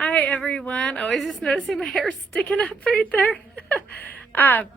Hi everyone. I was just noticing my hair sticking up right there.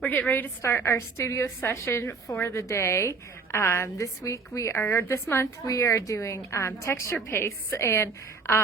We're getting ready to start our studio session for the day. This month we are doing texture pastes, and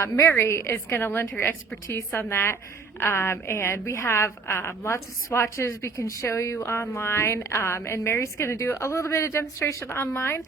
Mary is going to lend her expertise on that. And we have lots of swatches we can show you online, and Mary's going to do a little bit of demonstration online.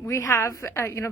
We have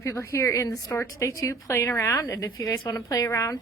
people here in the store today too playing around, and if you guys want to play around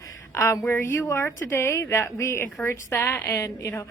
where you are today, that we encourage that, and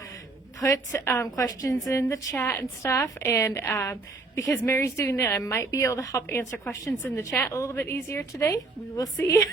put questions in the chat and stuff, and because Mary's doing that, I might be able to help answer questions in the chat a little bit easier today. We will see.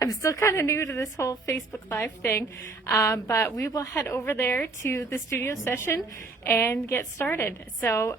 I'm still kind of new to this whole Facebook Live thing, but we will head over there to the studio session and get started. So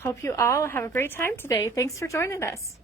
hope you all have a great time today. Thanks for joining us.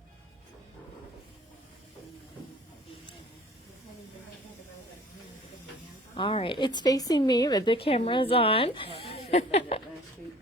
All right, it's facing me, but the camera's on.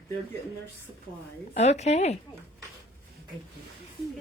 They're getting their supplies. Okay.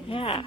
Yeah.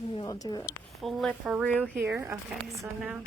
We'll do a flipperoo here. Okay, so now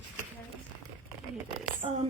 it is. I'll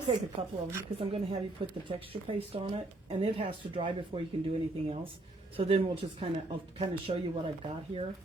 take a couple of them because I'm going to have you put the texture paste on it, and it has to dry before you can do anything else. So then we'll just I'll kind of show you what I've got here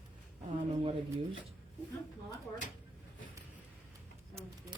and what I've used. Well, that works.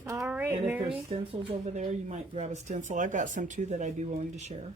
All right, and if Mary. there's stencils over there, you might grab a stencil. I've got some too that I'd be willing to share.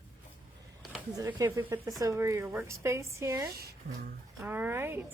Is it okay if we put this over your workspace here? Sure. All right.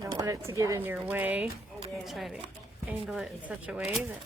Don't want it to get in your way. Try to angle it in such a way that.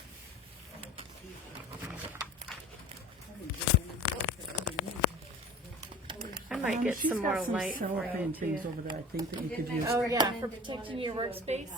I might get some more light for you too. Things over there, I think that you could use. Oh yeah, for protecting your workspace.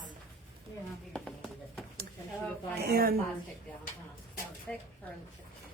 And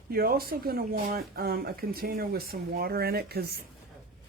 you're also going to want a container with some water in it, because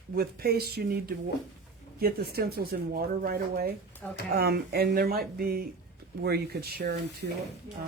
with paste you need to get the stencils in water right away. Okay. And there might be where you could share them too,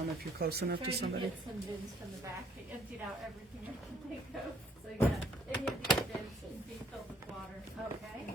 if you're close enough to somebody. Get some bins from the back. I emptied out everything I can think of. So yeah, any of these bins can be filled with water. Okay.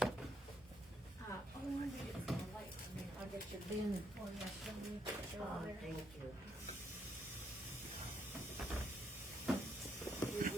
I wanted to get some light from here. I'll get your bin. Oh, yes, let me put it over there. Thank you.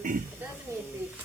It doesn't need to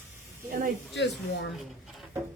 be. And Just warm.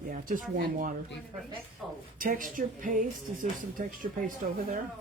yeah, just warm water. Perfect. Oh, Texture paste, is there some texture paste over there?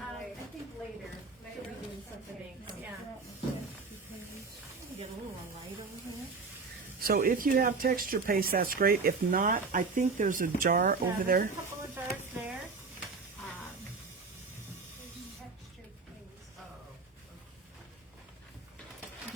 I think later. She'll be doing some things. Yeah. Get a little light over here. So if you have texture paste, that's great. If not, I think there's a jar Yeah, over there's there. a couple of jars there.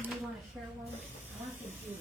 do you want to share one? I want to do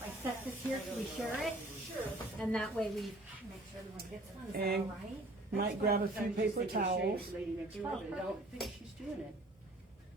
like set this here. Can we share it? Sure. And that way we make sure everyone gets one. Is that And all right? might grab a few paper towels. Lady next door, but I don't think she's doing it.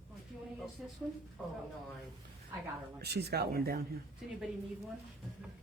Well, do you want to use this one? Oh no, I got her one. She's got one down here. Does anybody need one?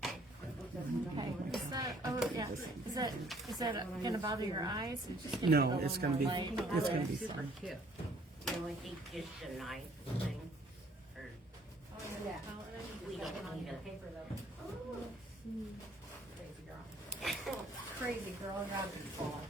Okay. Is that? Oh yeah. Is that gonna bother your eyes? Just make No, it a it's little gonna be, more light. it's gonna be fine. You only think just a nice thing? Or Yeah. we don't need a paper though? Crazy girl, you're out of control.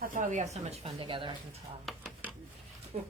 That's why we have so much fun together, I can tell.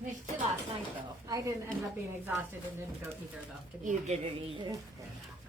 Missed you last night though. I didn't end up being exhausted and didn't go either though. You didn't either.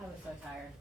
I was so tired.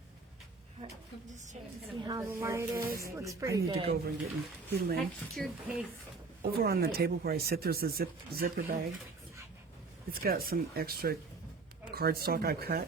Just check and see how the light is. Looks I pretty need to go good. over and get Lynn. Textured paste. Over on the table where I sit, there's a zipper bag. It's got some extra cardstock I've cut.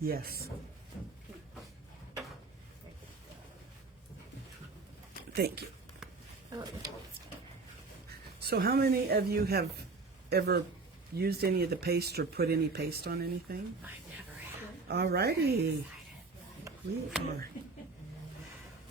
Yes. Thank you. So how many of you have ever used any of the paste or put any paste on anything? I've never had. All righty.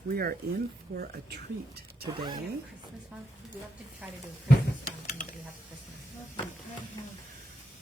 We are in for a treat today. Christmas one? We have to try to do a Christmas one when we have Christmas. I have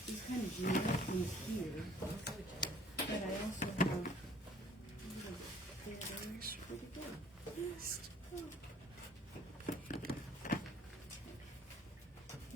these kind of generic ones here, but I also have. Where'd it go?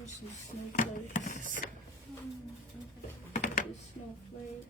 Here's some snowflakes. This snowflake.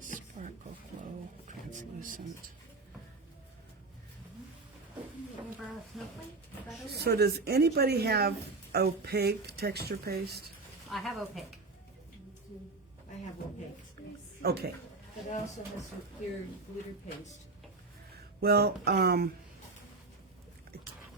Sparkle Glow Translucent. You borrow a snowflake? Is that okay? So does anybody have opaque texture paste? I have opaque. I have opaque. Okay. But I also have some clear glitter paste. Well, I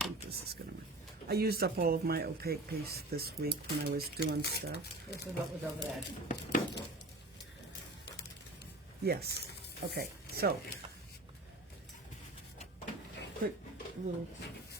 think this is gonna work. I used up all of my opaque paste this week when I was doing stuff. This is what was over there. Yes. Okay. So, quick little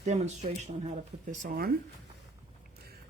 demonstration on how to put this on.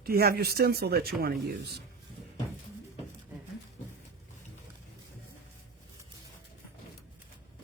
Do you have your stencil that you want to use?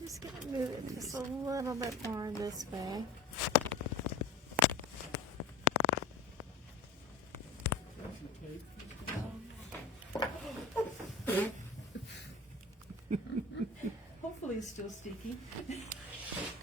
Just gonna move it just a little bit more this way. Hopefully it's still sticky.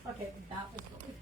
Okay, that was what we.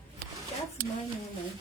That's my normal.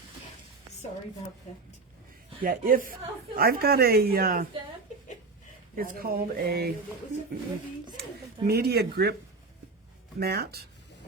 Sorry about that. Yeah. If I've got a, it's called a media grip mat,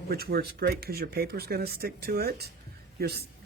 which works great because your paper's going to stick to it.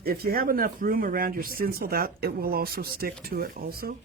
If you have enough room around your stencil, that it will also stick to it also.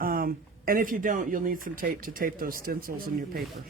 And if you don't, you'll need some tape to tape those stencils in your paper.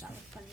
That was funny.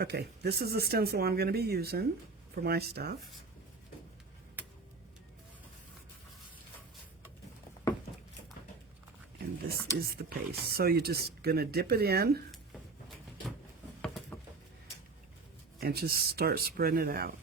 Okay, this is the stencil I'm going to be using for my stuff. And this is the paste. So you're just going to dip it in and just start spreading it out.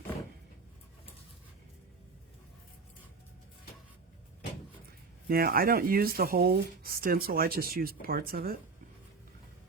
Now, I don't use the whole stencil, I just use parts of it.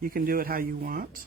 You can do it how you want.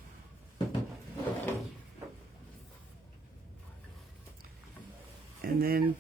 And then,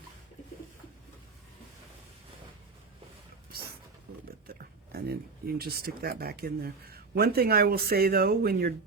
just a little bit there. And then you can just stick that back in there. One thing I will say though, when you're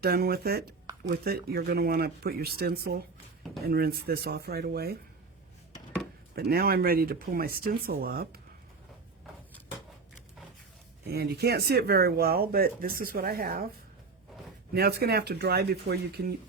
done with it, you're going to want to put your stencil and rinse this off right away. But now I'm ready to pull my stencil up. And you can't see it very well, but this is what I have. Now it's going to have to dry before you can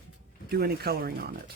do any coloring on it.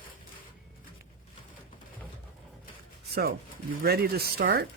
So, you ready to start?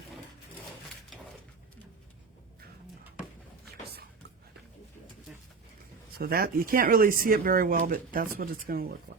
So that, you can't really see it very well, but that's what it's going to look like.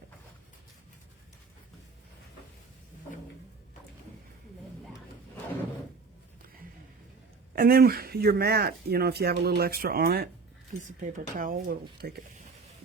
And then your mat, you know, if you have a little extra on it, piece of paper towel will take it,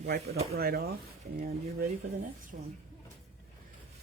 wipe it right off, and you're ready for the next one.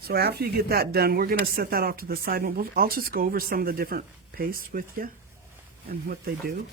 So after you get that done, we're going to set that off to the side, and I'll just go over some of the different pastes with you and what they do.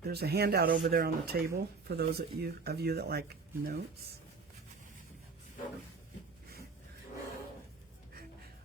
There's a handout over there on the table for those of you that like notes.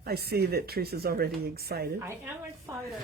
I see that Teresa's already excited. I am excited.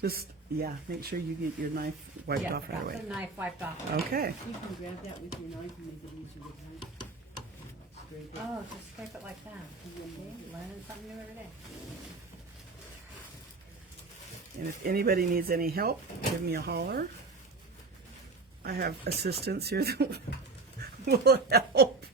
Just, yeah, make sure you get your knife wiped off right away. The knife wiped off. Okay. You can grab that with your knife and make it easier with knife. Scrape it. Oh, just scrape it like that. See, learning something new every day. And if anybody needs any help, give me a holler. I have assistants here that will help.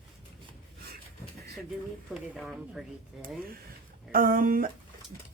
So do we put it on pretty thin?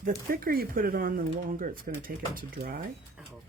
The thicker you put it on, the longer it's going to take it to dry. Oh,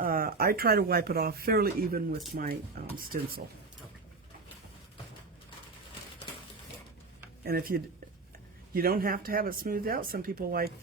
okay. I try to wipe it off fairly even with my stencil. And if you don't have to have it smoothed out. Some people like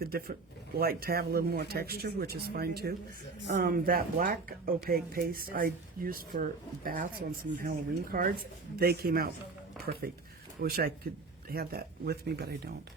to have a little more texture, which is fine too. That black opaque paste I used for bats on some Halloween cards, they came out perfect. I wish I could have that with me, but I don't.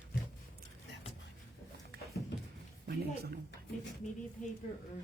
That's fine. My name's on them. Mixed media paper or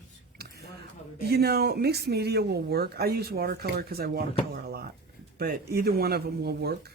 watercolor? You know, mixed media will work. I use watercolor because I watercolor a lot, but either one of them will work.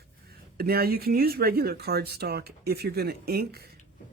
Now you can use regular cardstock if you're going to ink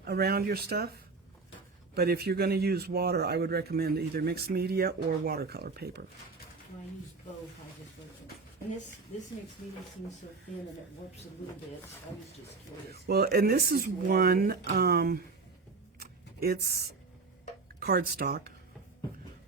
around your stuff, but if you're going to use water, I would recommend either mixed media or watercolor paper. I use both. I just And this makes me seem so thin and it warps a little bit. I was just curious. Well, and this is one, it's cardstock.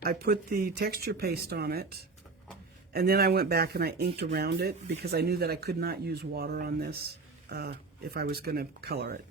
I put the texture paste on it, and then I went back and I inked around it because I knew that I could not use water on this if I was going to color it.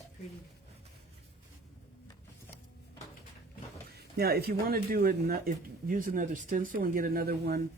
It's pretty. Now, if you want to do it, use another stencil and get another one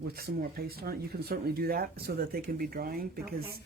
with some more paste on it, you can certainly do that so that they can be drying because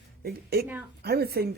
Now- I would say,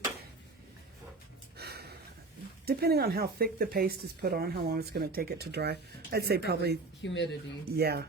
depending on how thick the paste is put on, how long it's going to take it to dry, I'd say probably, humidity. yeah,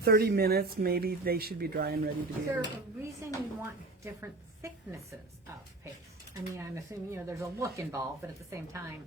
30 minutes maybe they should be dry and ready to be Is there able. a reason you want different thicknesses of paste? I mean, I'm assuming, there's a look involved, but at the same time.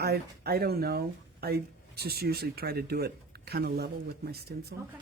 I don't know. I just usually try to do it kind of level with my stencil. Okay.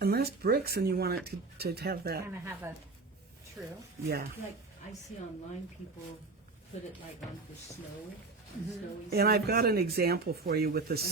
Unless bricks and you want it to have that, Kind of have a, true. yeah. Like I see online, people put it like on for snow. Snowy And I've scenes. got an example for you with the done that.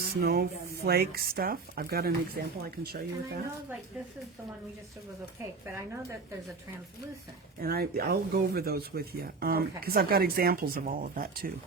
snowflake stuff. I've got an example I can show you And with I that. know, like, this is the one we just did was opaque, but I know that there's a translucent. And I'll go over those with you Okay. because I've got examples of all of that too.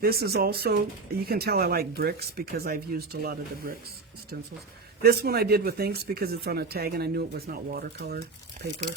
This is also, you can tell I like bricks because I've used a lot of the bricks stencils. This one I did with inks because it's on a tag and I knew it was not watercolor paper.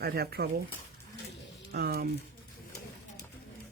I'd have trouble.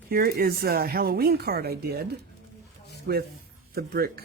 Here is a Halloween card I did with the brick.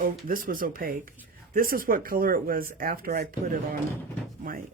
Oh, this was opaque. This is what color it was after I put it on my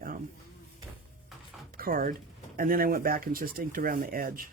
card. And then I went back and just inked around the edge.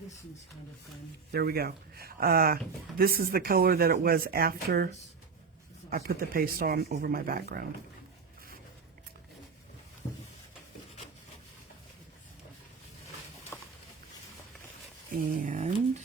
This one's kind of fun. There we go. This is the color that it was after I put the paste on over my background. And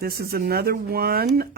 this is another one.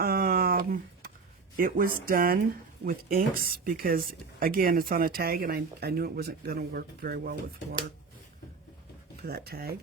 It was done with inks because, again, it's on a tag and I knew it wasn't going to work very well with water for that tag.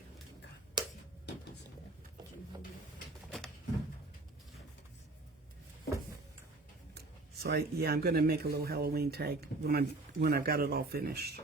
So I'm going to make a little Halloween tag when I've got it all finished.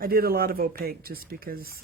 I did a lot of opaque just because,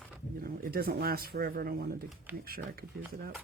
it doesn't last forever and I wanted to make sure I could use it up.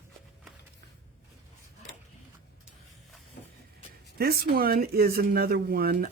This one is another one.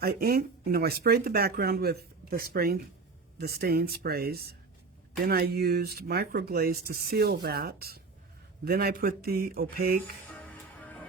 I sprayed the background with the stain sprays. Then I used microglaze to seal that. Then I put the opaque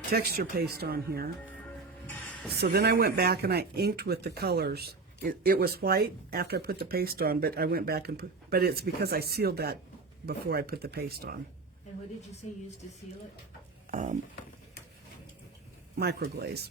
texture paste on here. So then I went back and I inked with the colors. It was white after I put the paste on, but I went back and but it's because I sealed that before I put the paste on. And what did you say you used to seal it? Microglaze.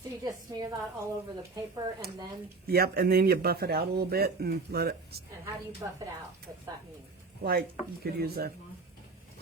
So you just smear that all over the paper and then, Yep, and then you buff it out a little bit and let it, and how do you buff it out? What's that mean? like you could use a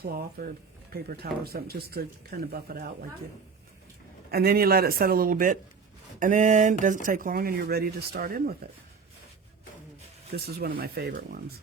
cloth or paper towel or something just to kind of buff it out like you. And then you let it set a little bit, and then it doesn't take long and you're ready to start in with it. This is one of my favorite ones.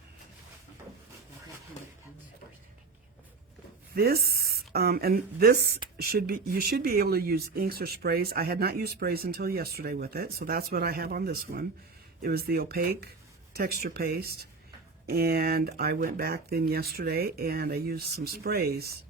This, and this you should be able to use inks or sprays. I had not used sprays until yesterday with it, so that's what I have on this one. It was the opaque texture paste, and I went back then yesterday and I used some sprays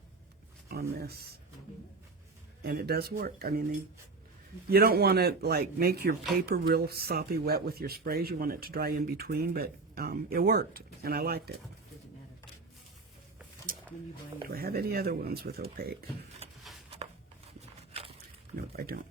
on this, and it does work. I mean, you don't want to like make your paper real soppy wet with your sprays. You want it to dry in between, but it worked, and I liked it. Do I have any other ones with opaque? Nope, I don't.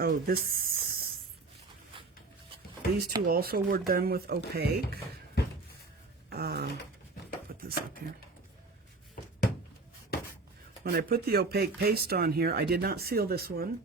Oh, these two also were done with opaque. Put this up here. When I put the opaque paste on here, I did not seal this one.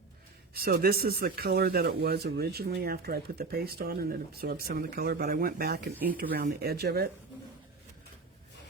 So this is the color that it was originally after I put the paste on, and it absorbed some of the color, but I went back and inked around the edge of it.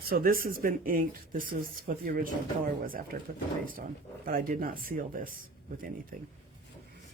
So this has been inked. This is what the original color was after I put the paste on. But I did not seal this with anything.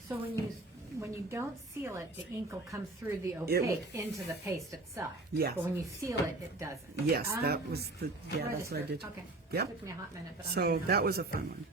So when you when you don't seal it, the ink will come through the opaque into the paste itself. Yes. But when you seal it, it doesn't. Yes, that was the, yeah, that's what I Registered. did. Okay. Yep. Took me a hot minute, but I'm So gonna know. that was a fun one.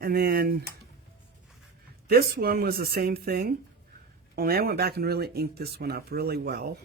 And then this one was the same thing, only I went back and really inked this one up really well.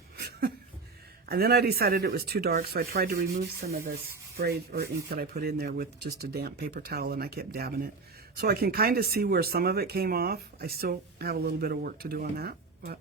And then I decided it was too dark, so I tried to remove some of the spray or ink that I put in there with just a damp paper towel, and I kept dabbing it. So I can kind of see where some of it came off. I still have a little bit of work to do on that. But,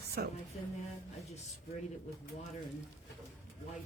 so, When I done that, I just sprayed it with water and white,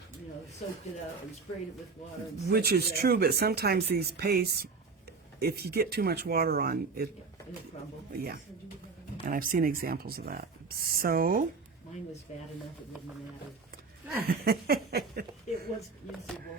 soaked it up and sprayed it with water. And which soaked is it up, true, but sometimes these pastes, if you get too much water on it, and it crumbled. yeah. And I've seen examples of that. So, Mine was bad enough it wouldn't matter. It was usable.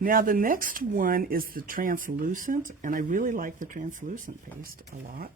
now the next one is the translucent, and I really like the translucent paste a lot.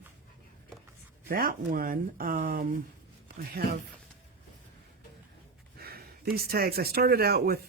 That one, I have these tags. I started out with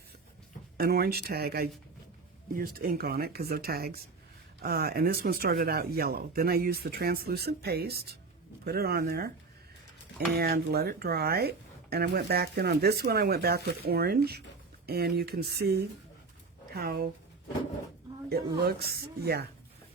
an orange tag. I used ink on it because they're tags. And this one started out yellow. Then I used the translucent paste, put it on there, and let it dry. And I went back, then on this one I went back with orange, and you can see how it looks, yeah,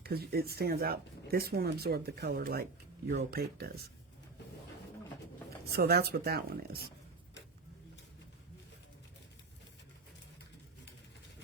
because it stands out. This won't absorb the color like your opaque does. So that's what that one is.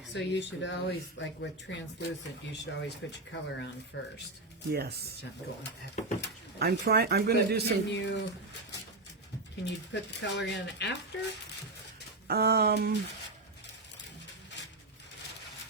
So you should always, like with translucent, you should always put your color on first. Yes. Don't go on that. I'm going to do some. Can you put the color in after?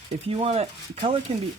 If you want to, color can be,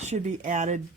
should be added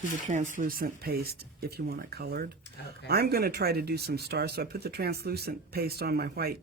to the translucent paste if you want it colored. Okay. I'm going to try to do some stars, so I put the translucent paste on my white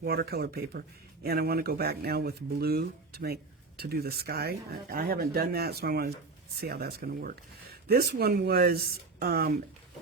watercolor paper, and I want to go back now with blue to do the sky. I haven't done that, so I want to see how that's going to work. This one was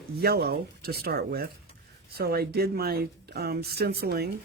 yellow to start with, so I did my stenciling.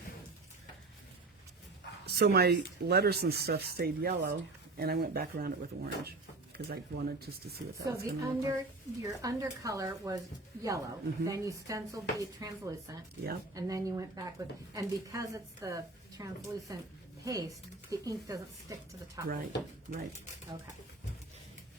So my letters and stuff stayed yellow, and I went back around it with orange because I wanted just to see what that So was the going to look like. your undercolor was yellow, then you stenciled the translucent. Yep. And then you went back with, and because it's the translucent paste, the ink doesn't stick to the top. Right, right. Okay.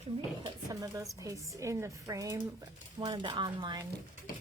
Can we put some of those pastes in the frame? One of the online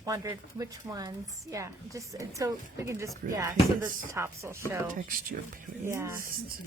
wondered which ones. Yeah, just so we can just so the tops will show. Texture Yeah. paste,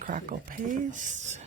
crackle paste,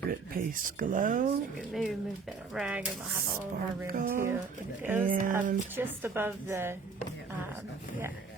grit paste glow, Maybe move the rag and we'll have a little more room too. Sparkle, It goes and- up just above the,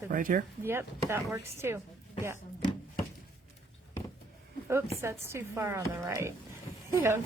the- right here. Yep, that works too. Yeah. Oops, that's too far on the right. Yep.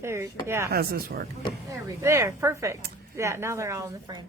There, yeah. How's this work? There we go. There, perfect. Yeah, now they're all in the frame.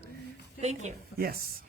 Thank you. Yes.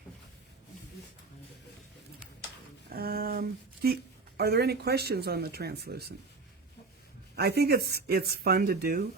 Are there any questions on the translucent? I think it's fun to do.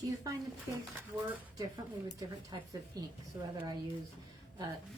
Do you find the paste work differently with different types of ink? So whether I use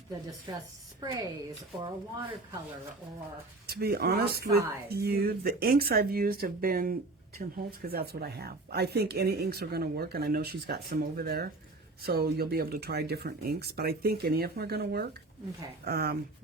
the distressed sprays or a watercolor or To be honest with size. you, the inks I've used have been Tim Holtz because that's what I have. I think any inks are going to work, and I know she's got some over there, so you'll be able to try different inks. But I think any of them are going to work. okay.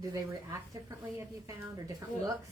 Do they react differently? Have you found, or different looks?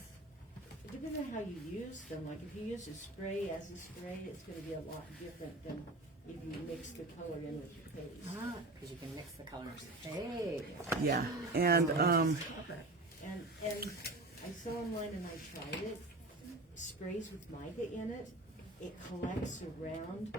Depending on how you use them, like if you use a spray as a spray, it's gonna be a lot different than if you mix the color in with your paste. Ah, because you can mix the colors. Hey. Yeah, and And I saw online and I tried it, sprays with mica in it, it collects around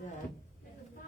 the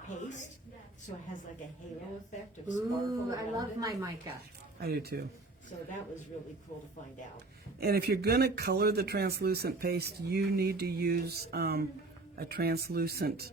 paste, so it has like a halo effect of sparkle Ooh, I around love it. my mica. I do too. So that was really cool to find out. And if you're going to color the translucent paste, you need to use a translucent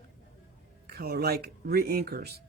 color, like re-inkers.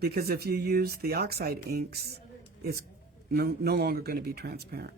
Because if you use the oxide inks, it's no longer going to be transparent.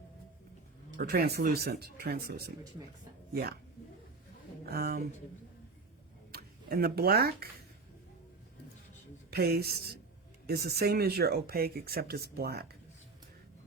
Or translucent. Translucent. Which makes sense. Yeah. And the black paste is the same as your opaque, except it's black.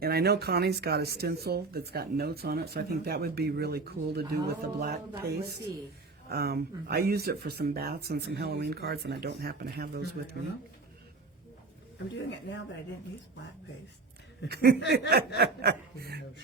And I know Connie's got a stencil that's got notes on it, so I think that would be really cool to do with the black Oh, that would paste. be. I used it for some bats and some Halloween cards, and I don't happen to have those with me. I'm doing it now, but I didn't use black paste. Even though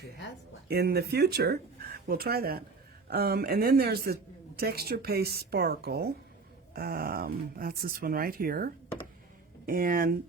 she has one. In the future, we'll try that. And then there's the texture paste sparkle. That's this one right here. And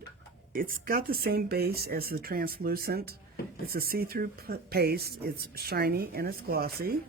it's got the same base as the translucent. It's a see-through paste. It's shiny and it's glossy.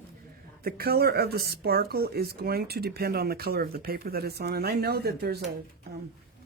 The color of the sparkle is going to depend on the color of the paper that it's on. And I know that there's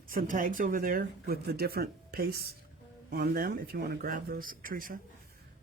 some tags over there with the different pastes on them, if you want to grab those, Teresa.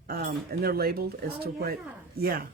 And they're labeled as to what, yeah.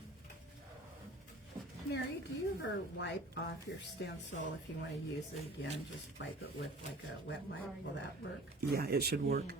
Mary, do you ever wipe off your stencil if you want to use it again? Just wipe it with like a wet wipe. Will that work? Yeah, it should work.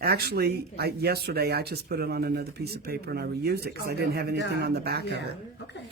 Actually, yesterday I just put it on another piece of paper and I reused it because I didn't have anything on the back of it. Okay.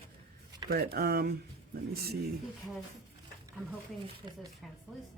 But let me see. Because I'm hoping this is translucent,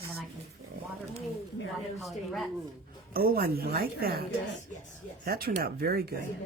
and then I can water paint, watercolor the rest. Oh, I like that. Yes, yes, yes. That turned out very good.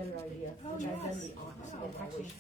Oh, yes.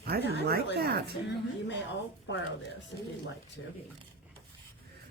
I like that. You may all borrow this if you'd like to.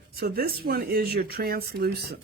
So this one is your translucent.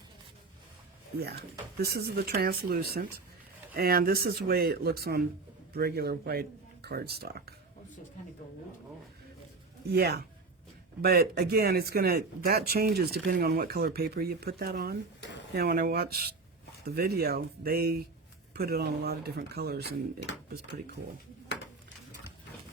Yeah, this is the translucent. And this is the way it looks on regular white cardstock. Yeah. But again, it's gonna, that changes depending on what color paper you put that on. Now, when I watched the video, they put it on a lot of different colors and it was pretty cool.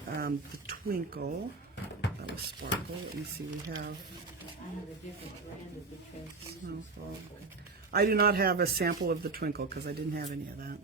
The twinkle, that was sparkle. Let me see, we have Snowfall. I do not have a sample of the twinkle because I didn't have any of that.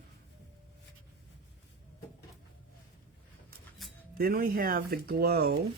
Then we have the glow.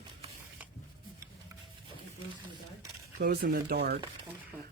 Glows in the dark.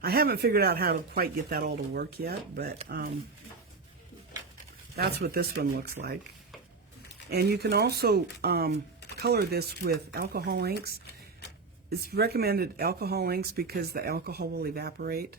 I haven't figured out how to quite get that all to work yet, but that's what this one looks like. And you can also color this with alcohol inks. It's recommended alcohol inks because the alcohol will evaporate,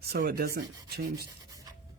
so it doesn't change.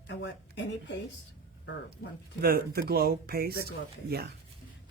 And what, any paste or one particular? The glow paste. The glow paste. Yeah.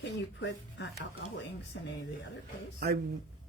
Can you put alcohol inks in any of the other pastes?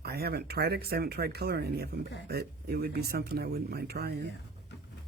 I haven't tried it because I haven't tried coloring any of them, Okay. but it would be something I wouldn't mind trying. Yeah.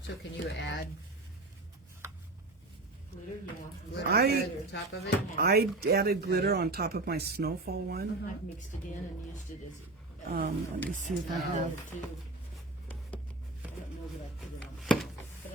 So can you add glitter I- to the top of it? I added glitter on top of my snowfall one. I've mixed it in and used it as Let me see if I have. too. I don't know that I put it on, but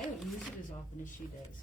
I don't use it as often as she does.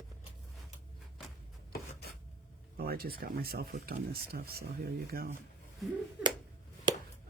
Well, I just got myself hooked on this stuff, so here you go.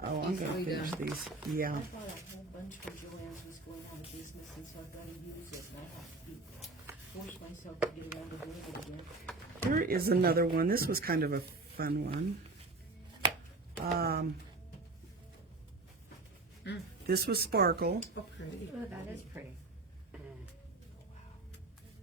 Oh, I'm gonna Easily finish done. these. Yeah. I bought a whole bunch when Joanne's was going out of business, and so I've got to use it, and I have to force myself to get around to doing it again. Here is another one. This was kind of a fun one. This was sparkle. Oh, pretty. Ooh, that is pretty.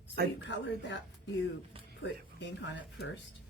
So you colored that, you put ink on it first?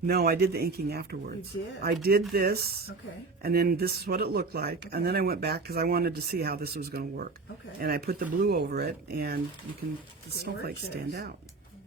No, I did the inking afterwards. You did? I did this, Okay. and then this is what it looked like, and then I went back because I wanted to see how this was going to work. Okay. And I put the blue over it, and you can, the snowflakes stand Gorgeous. out.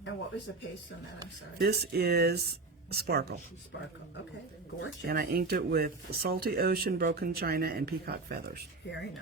And what was the paste on that? I'm sorry. This is sparkle, Sparkle. Okay. Gorgeous. and I inked it with salty ocean, broken china, and peacock feathers. Very nice.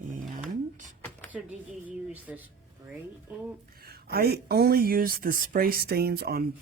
And So did you use the spray ink I only used the spray stains on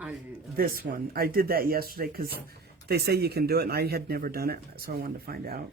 on this one. I did that yesterday because they say you can do it, and I had never done it, so I wanted to find out.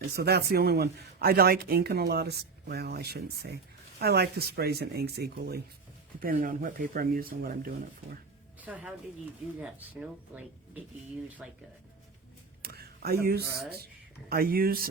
And so that's the only one. I like inking a lot of, well, I shouldn't say. I like the sprays and inks equally, depending on what paper I'm using and what I'm doing it for. So how did you do that snowflake? Did you use like a I use brush?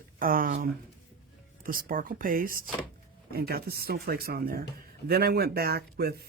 the sparkle paste and got the snowflakes on there. Then I went back with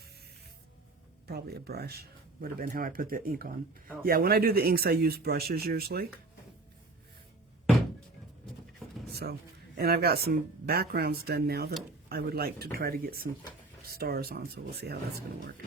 probably a brush. Would have been how I put the ink on. Oh. Yeah, when I do the inks, I use brushes usually. So, and I've got some backgrounds done now that I would like to try to get some stars on. So we'll see how that's going to work.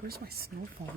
Where's my snowfall?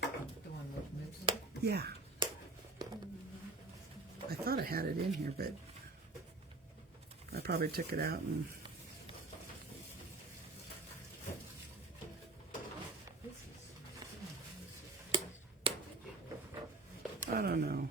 The one with moves? Yeah. I thought I had it in here, but I probably took it out and don't know.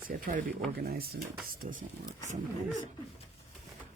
See, I try to be organized and it just doesn't work some days.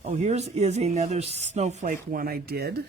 Oh, here's is another snowflake one I did.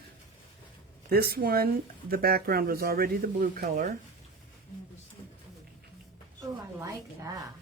This one, the background was already the blue color. Oh, I like that.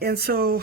And so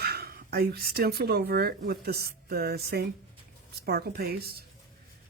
I stenciled over it with the same sparkle paste.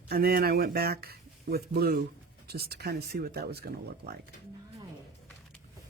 And then I went back with blue just to kind of see what that was going to look like. Nice.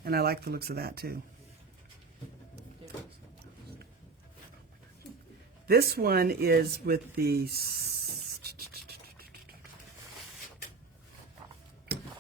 And I like the looks of that too. This one is with the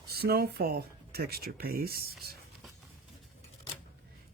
snowfall texture paste.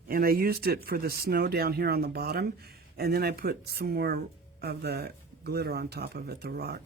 And I used it for the snow down here on the bottom. And then I put some more of the glitter on top of it, the rock,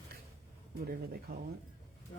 whatever they call it.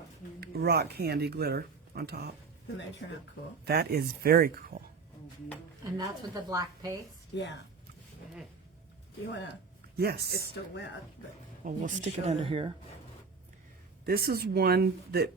Rock candy glitter on top. Didn't they turn out cool? That is very cool. And that's with the black paste? Yeah. You wanna, it's Yes. still wet, but. Well, you we'll can stick it show under them. here. This is one that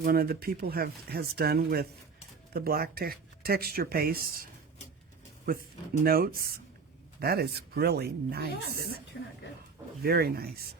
one of the people has done with the black texture paste with notes. That is really Yeah, nice. didn't that turn out good? Very nice.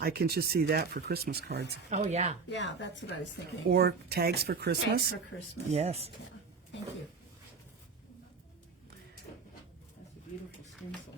I can just see that for Christmas cards Oh, yeah. Yeah, that's what I was thinking. or tags for Thanks Christmas. for Christmas. Yes. Thank you. That's a beautiful stencil.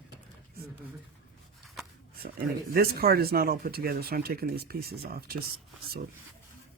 So anyway, this card is not all put together, so I'm taking these pieces off just so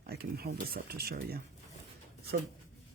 I can hold this up to show you. So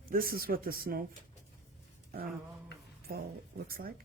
this is what the snow fall looks like.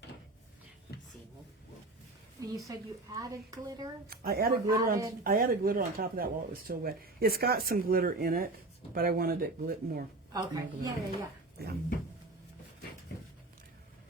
And you said you added glitter? I added Or glitter on. added- I added glitter on top of that while it was still wet. It's got some glitter in it, but I wanted it more. Okay, yeah. Yeah.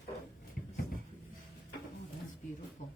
Oh, that's beautiful.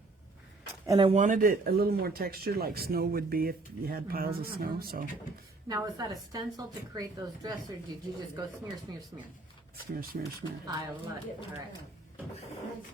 And I wanted it a little more textured, like snow would be if you had piles of snow. So Now, is that a stencil to create those dresses, or did you just go smear, smear, smear? smear, smear, smear. I love it. All right.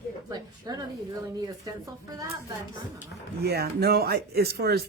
It's like, I don't know that you really need a stencil for that, but I don't know. Yeah. No. As far as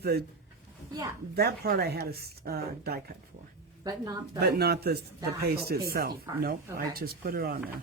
Yeah, that part, I had a die cut for, but not the. but not the actual paste pasty itself. part. Nope. I Okay. just put it on there.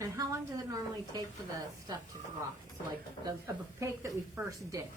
And how long does it normally take for the stuff to dry? So like the cake that we first did.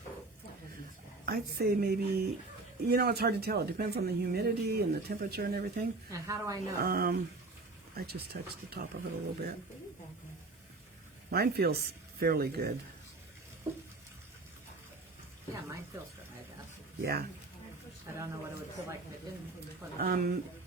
I'd say maybe. It's hard to tell. It depends on the humidity and the temperature and everything. And how do I know? I just touched the top of it a little bit. Mine feels fairly good. Yeah, mine feels good, I guess. Yeah. I don't know what it would feel like if it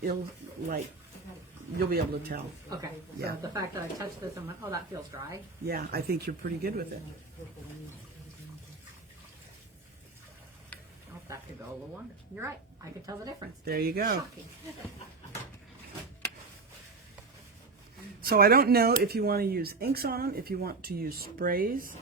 didn't. You'll be able to tell. Okay, Yeah. so the fact that I touched this and went, oh, that feels dry. Yeah, I think you're pretty good with it. Oh, that could go a little longer. You're right. I could tell the difference. There you go. Shocking. So I don't know if you want to use inks on them, if you want to use sprays.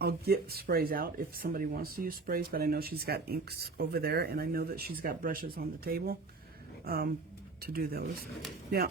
I'll get sprays out if somebody wants to use sprays, but I know she's got inks over there, and I know that she's got brushes on the table to do those. Now,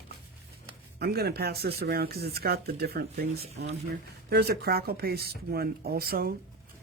I'm going to pass this around because it's got the different things on here. There's a crackle paste one also.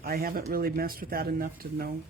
I haven't really messed with that enough to know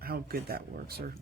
how good that works or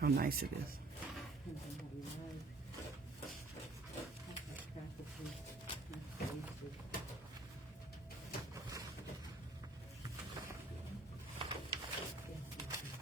how nice it is.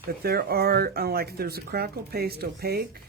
But there are, there's a crackle paste opaque,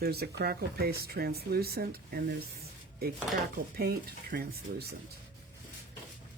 there's a crackle paste translucent, and there's a crackle paint translucent.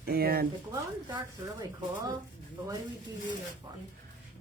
And The glow in the dark's really cool, but what do we use it for?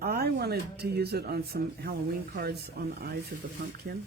I wanted to use it on some Halloween cards on the eyes of the pumpkin.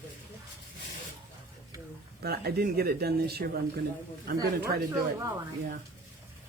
But I didn't get it done this year, but I'm gonna try to works do really it. well when I- Yeah,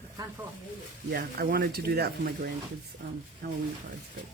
It's kind of cool. yeah. I wanted to do that for my grandkids' Halloween cards, but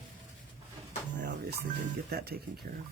I obviously didn't get that taken care of.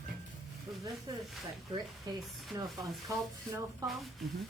So this is that grit paste snowfall. It's called Snowfall. Mhm.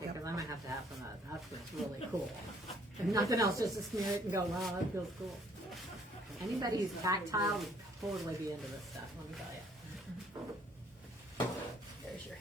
Because I might have to have some of that. That feels really cool. If nothing else, just to smear it and go, wow, that feels cool. Anybody who's tactile would totally be into this stuff, let me tell you. There's your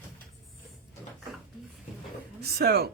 So,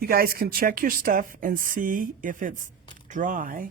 You guys can check your stuff and see if it's dry.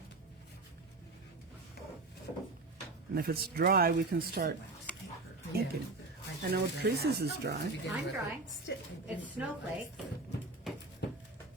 And if it's dry, we can start inking. I know Teresa's is dry. I'm dry. It's snowflakes.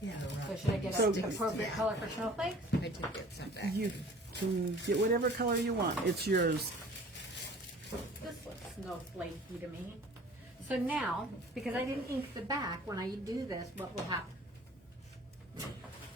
Yeah. So should I get So- an appropriate color for snowflakes? I did get some back. You can get whatever color you want. It's yours. This looks snowflakey to me. So now, because I didn't ink the back, when I do this, what will happen?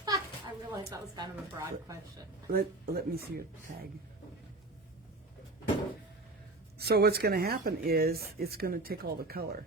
I realized that was kind of a broad question. Let me see your tag. So what's going to happen is it's going to take all the color,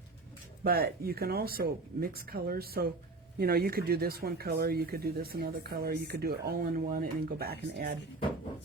but you can also mix colors. So, you know, you could do this one color, you could do this another color, you could do it all in one and then go back and add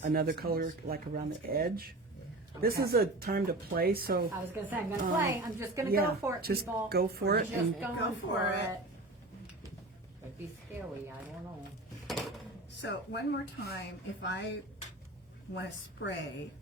another color like around the edge. This is a time to play, so I was gonna say, I'm gonna play, I'm just gonna yeah, go for it, just people. go for it Just and going for it. It'd be scary, I don't know. So one more time, if I want to spray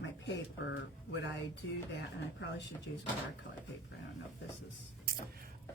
my paper, would I do that? And I probably should use watercolor paper. I don't know if this is,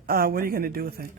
what are you going to do with it?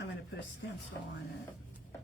I'm going to put a stencil on it.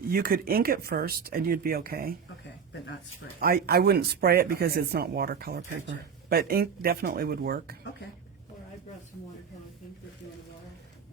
You could ink it first and you'd be okay. Okay, but not spray. I wouldn't spray it because it's not watercolor paper, but ink definitely would work. Okay. Or I brought some watercolor paper if you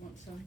want some.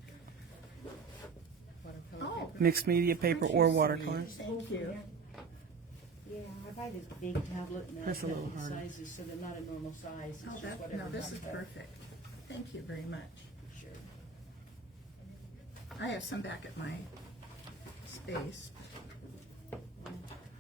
Oh, Mixed media paper or watercolor. thank you. Yeah, I buy this big tablet and I That's a cut little it in harder. sizes, so they're not a normal size, Oh, it's just whatever. no, this is number. perfect. Thank you very much. Sure. I have some back at my space.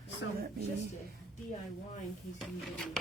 So Let me- just a DIY in case anybody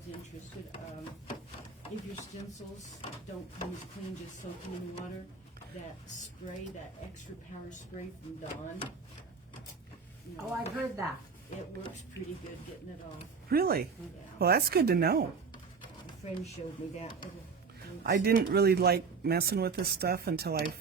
is interested, if your stencils don't come as clean, just soak them in water, that spray, that extra power spray from Dawn, you know, Oh, I've heard that. it works pretty good getting it off. Really? Yeah. Well, that's good to know. A friend showed me that. I didn't really like messing with this stuff until I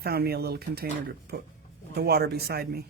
found me a little container to put the water beside me.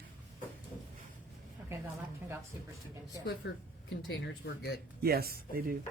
Okay, now that turned out super sweet. Swiffer containers were good. Yes, they do.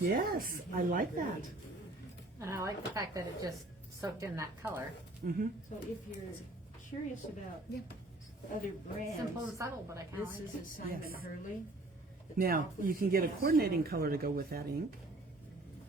Yes, I like that. And I like the fact that it just soaked in that color. Mm-hmm. So if you're curious about Yeah. other brands, Simple and subtle, but I kind of this like is it. a Simon Yes. Hurley. Now, you can get a coordinating color to go with that ink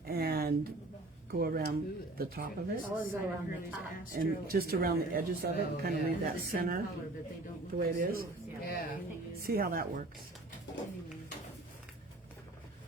and go around the top of it Oh, and go around the Hurley's top. Astro. and just around the edges of it and kind of leave that It's the same center color, but they don't the look way it as is. smooth. Yeah. See how that works. Anyway,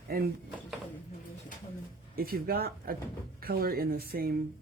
And just wondering who there's a color. if you've got a color in the same,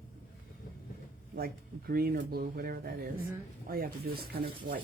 like green or blue, whatever that is, all you have to do is kind of like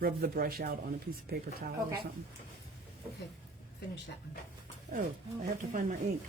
rub the brush out on a piece of paper towel or Okay. something. Okay, finish that one. Oh, I have to find my ink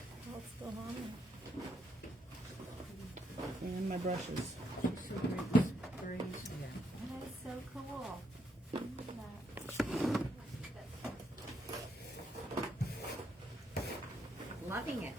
and my brushes. So great, this sprays. Yeah. That's so cool. Loving it.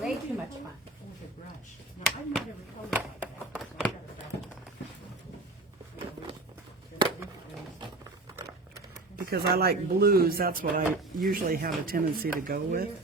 Way too much fun. With a brush. Now, I've not ever colored like that, so I gotta practice. There's different ways. Because I like blues, that's what I usually have a tendency to go with.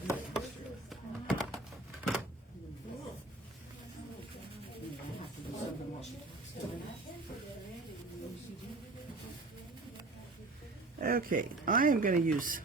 Okay, I am going to use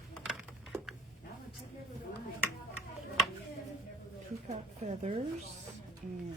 peacock feathers and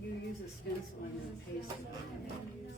You use a stencil and a paste.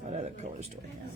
what other colors do I have?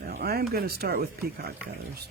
Now I am going to start with peacock feathers.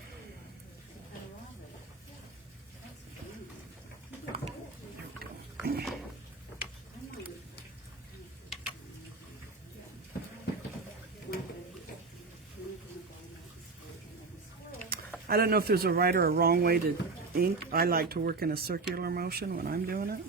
I don't know if there's a right or a wrong way to ink. I like to work in a circular motion when I'm doing it.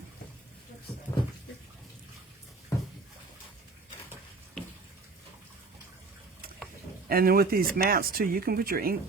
And then with these mats too, you can put your ink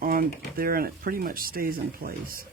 on there and it pretty much stays in place.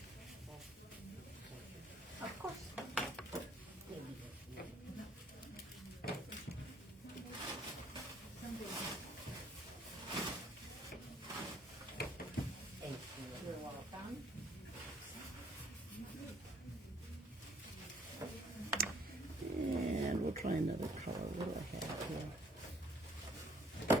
another color. What do I have here?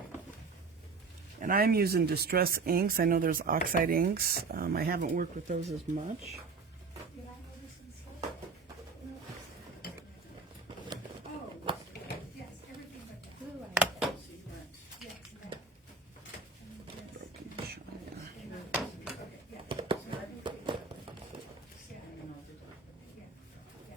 And I'm using Distress inks. I know there's oxide inks. I haven't worked with those as much.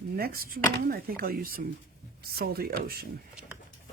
Next one, I think I'll use some Salty Ocean.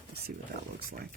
Let's see what that looks like.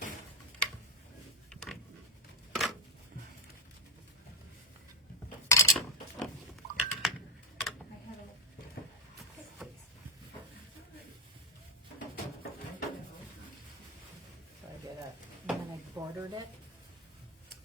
So I did it, and then I bordered it.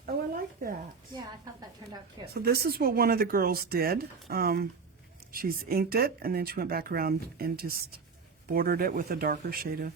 Oh, I like that. Yeah, I thought that turned out cute. So this is what one of the girls did. She's inked it, and then she went back around and just bordered it with a darker shade of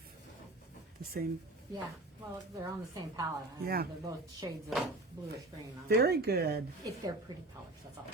the same. Yeah, well, they're on the same palette. and Yeah. They're both shades of bluish green. Very good. If they're pretty colors, that's all.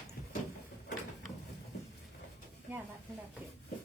Yeah, that turned out cute.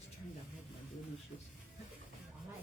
Just trying to hide my blemishes. Why?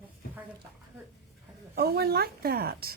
That's part of the art. Part of the Oh, I like that.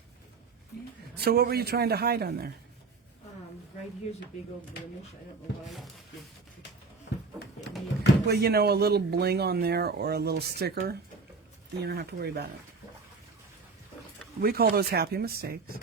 So what were you trying to hide on there? Right here's a big old blemish. I don't know why. It may have been- Well, you know, a little bling on there or a little sticker. You don't have to worry about it. We call those happy mistakes.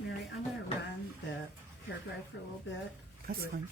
Mary, I'm gonna run the hair dry for a little bit. That's With- fine.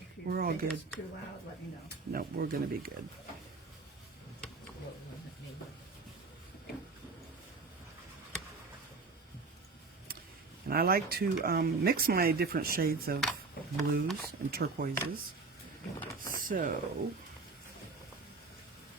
If you We're all think it's good. too loud, let me know. No, we're going to be good. And I like to mix my different shades of blues and turquoises. So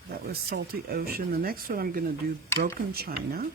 that was Salty Ocean. The next one I'm going to do Broken China.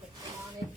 that you wanted.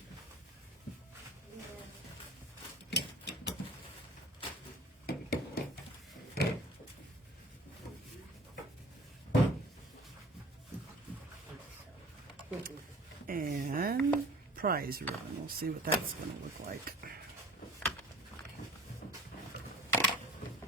And prize ribbon. We'll see what that's going to look like.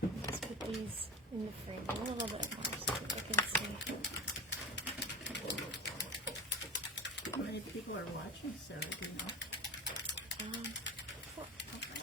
Let's put these in the frame a little bit more so that I can see. How many people are watching, Sarah, do you know? Four. Okay.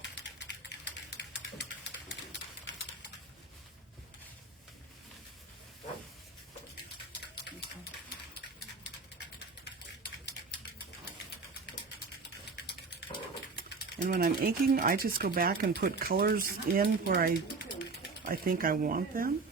And when I'm inking, I just go back and put colors in where I think I want them.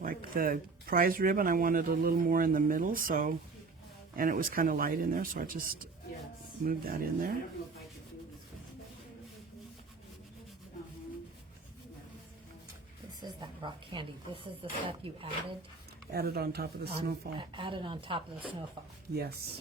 Like the prize ribbon, I wanted a little more in the middle, so, and it was kind of light in there, so I just moved that in there. This is that rock candy. This is the stuff you added. Added on top of the snowfall. Added on top of the snowfall. Yes.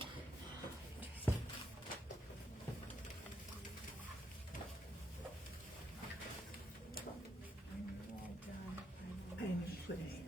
I didn't even put any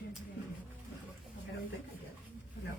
in there. I don't think I did. No.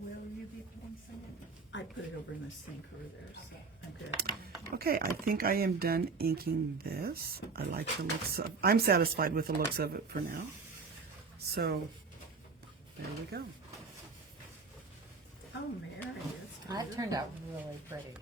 Where will you be putting some? I put it over in the sink over there, so I'm good. Okay, I think I am done inking this. I like the looks of, I'm satisfied with the looks of it for now. So, there we go. Oh, Mary, it's That turned out really pretty.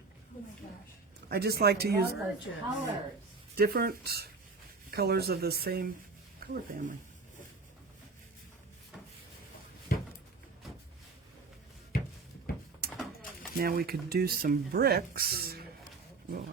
I just like to use Those colors. different colors of the same color family. Now we could do some bricks. Well,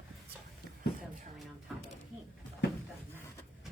Them coming on top of the pink. I've done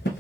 that.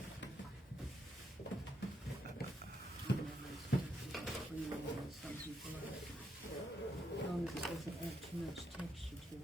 As long as it doesn't add too much texture to it.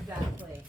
Exactly.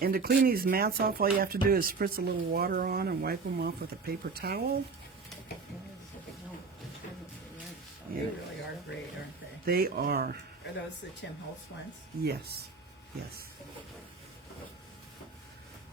And to clean these mats off, all you have to do is spritz a little water on and wipe them off with a paper towel. They really are great, aren't they? They are. Are those the Tim Holtz ones? Yes, yes.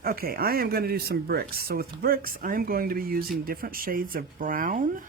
Okay, I am going to do some bricks. So with the bricks, I'm going to be using different shades of brown.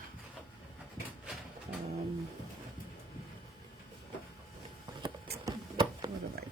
What have I got?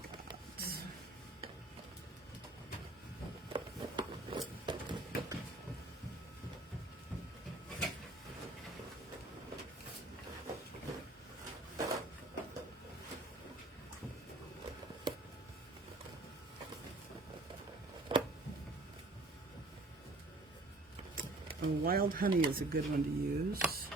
Wild honey is a good one to use.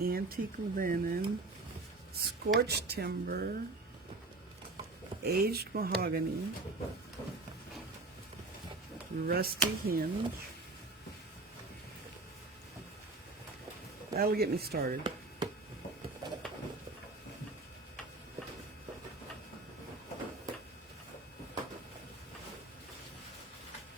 Antique linen, scorched timber, aged mahogany, rusty hinge. That'll get me started.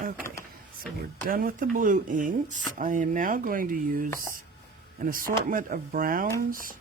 Okay, so we're done with the blue inks. I am now going to use an assortment of browns.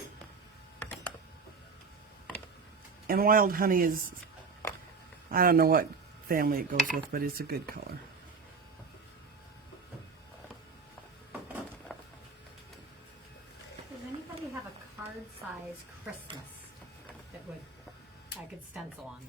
And wild honey is, I don't know what family it goes with, but it's a good color. Does anybody have a card size Christmas that I could stencil on?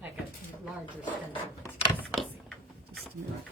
Like a larger stencil that's Christmassy. Just a minute.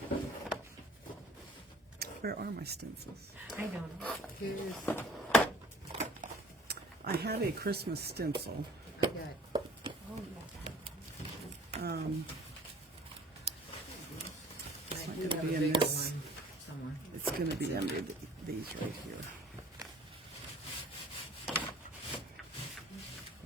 Where are my stencils? I don't know. Here's, I have a Christmas stencil. I got, Oh, yeah. It's not you going to have be a in bigger this. one somewhere. It's going to be under these right here.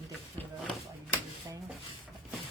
You dig through those while you do your thing.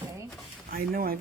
Okay. I know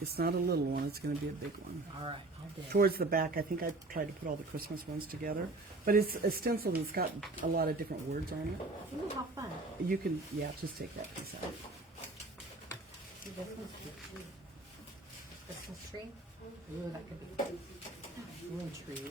it's not a little one, it's going to be a big one. All right. I'll dig. Towards the back, I think I tried to put all the Christmas ones together. But it's a stencil that's got a lot of different words on it. Ooh, how fun. You can, yeah, just take that piece out. See, this one's cute. Christmas tree. Ooh, that could be moon tree.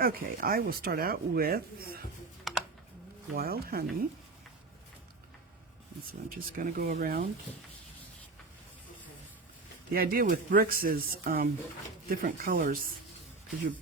Okay, I will start out with wild honey. And so I'm just going to go around. The idea with bricks is different colors, because you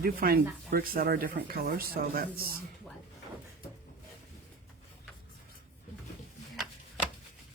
do find bricks that are different colors, so that's... What?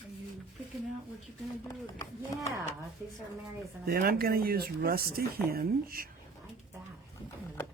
Are you picking out what you're gonna do? Yeah, these are Mary's. And Then I'm going to use rusty hinge. I like that. I think I'm gonna go with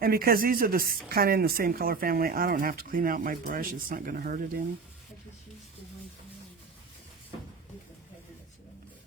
And because these are kind of in the same color family, I don't have to clean out my brush. It's not going to hurt it any. I just used the one time. Different pigments in it.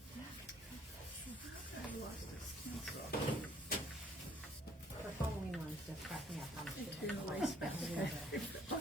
I lost a stencil. For Halloween ones, just crack me up on It's been a waste back.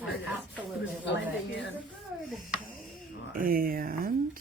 I absolutely love Blending it. in. And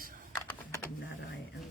Not I am.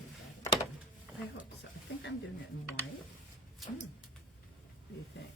I hope so. I think I'm doing it in white. What do you think?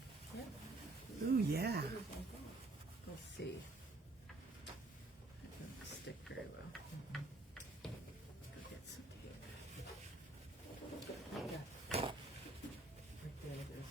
ooh, yeah. We'll see. It doesn't stick very well. Go get some tape. right there, there's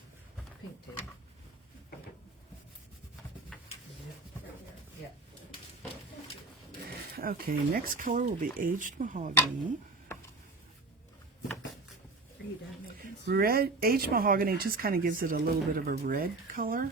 pink tape. Yeah. Okay, next color will be aged mahogany. Are you done making? Red, aged mahogany just kind of gives it a little bit of a red color.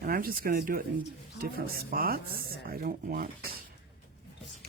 And I'm just going to do it in different spots. I don't want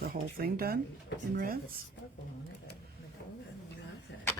the whole thing done in reds. I love that.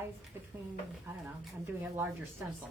dries between, I don't know, I'm doing a larger stencil.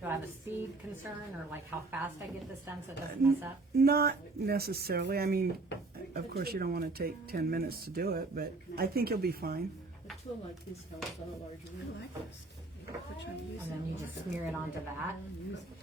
Do I have a speed concern or like how fast I get this done so it doesn't mess up? Not necessarily. I mean, of course, you don't want to take 10 minutes to do it, but I think you'll be fine. A tool like this helps on a larger I wheel. like this. Which one do you And then you just smear it onto that.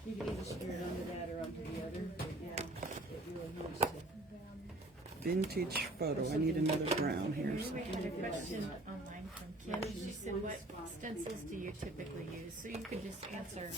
You can either smear it onto that or onto the other, but yeah, it really helps to. Vintage photo. I need another brown here. So. We had a question online from Kim. She said, what stencils do you typically use? So you could just answer.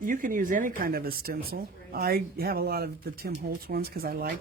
You can use any kind of a stencil. I have a lot of the Tim Holtz ones because I like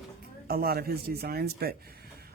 a lot of his designs, but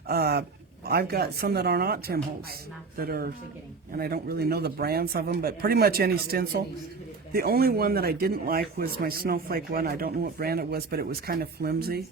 I've got some that are not Tim Holtz that are, and I don't really know the brands of them, but pretty much any stencil. The only one that I didn't like was my snowflake one. I don't know what brand it was, but it was kind of flimsy.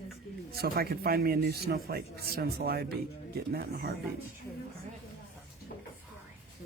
So if I could find me a new snowflake stencil, I'd be getting that in a heartbeat. So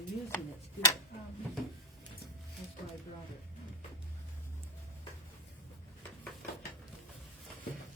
using it's good. That's why I brought it.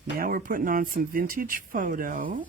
Now we're putting on some vintage photo.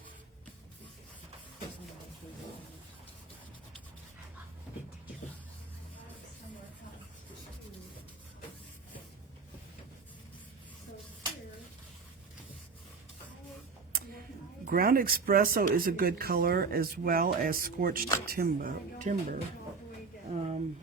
Ground espresso is a good color, as well as scorched timber. I don't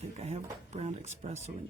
think I have brown espresso in.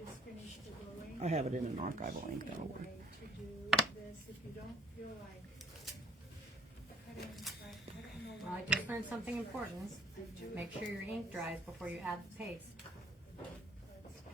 I have it in an archival ink, that'll work. Well, I just learned something important. Make sure your ink dries before you add the paste.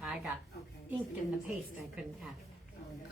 I got inked in the paste and I couldn't add it.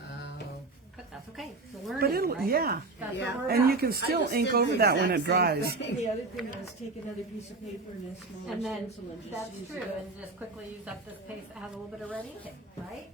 Oh. But that's okay. It's a But learning, it'll, right? yeah, That's Yeah. what we're and you about. can still just ink did over the that when exact it dries. The other thing is take another piece of paper and a smaller And then, stencil and just that's use true, it. and just quickly use up this paste that has a little bit of red ink in it, right?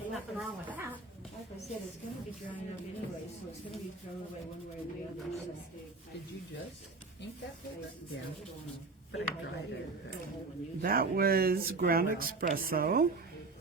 Ain't nothing wrong with that. Like I said, it's gonna be drying out anyway, so it's gonna be thrown away one way or the other. So. Did you just ink that paper? Yeah. But I dried it. That was ground espresso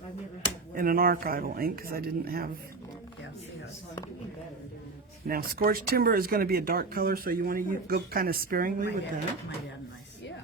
I've never had one. in an archival ink because I didn't have. Yes, yes. Now scorched timber is going to be a dark color, so you want to go kind of sparingly with that. Might add nice. Yeah.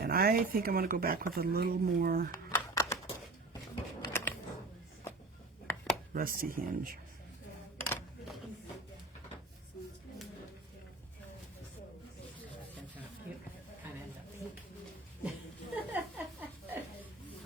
And I think I'm going to go back with a little more rusty hinge. Kind of ends up pink.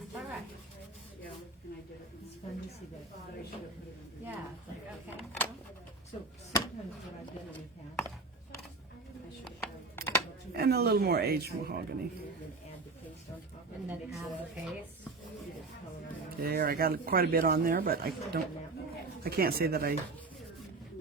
It's all right. It's fun to see that. But I should have put it under. Yeah, it's like, okay, well, So sometimes what I've done in the past, I should have And a little more aged mahogany. then add the paste on top of it. and then add the paste. There, I got quite a bit on there, but I can't say that I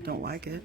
don't like it.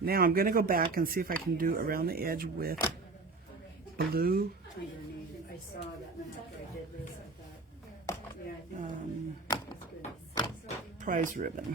Now I'm going to go back and see if I can do around the edge with blue I saw that and after I did this, I thought, yeah, I think that's good. prize ribbon.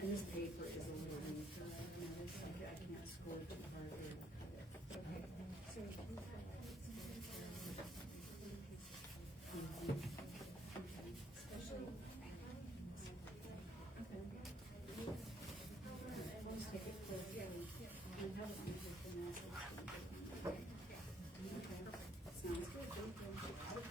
And this paper is a little weaker, I can't score too hard here.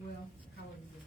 Well, how are you?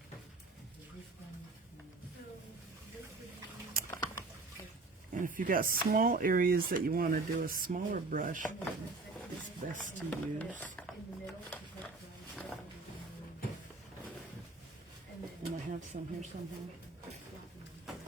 And if you've got small areas that you want to do a smaller brush, it's best to use. And I have some here somehow.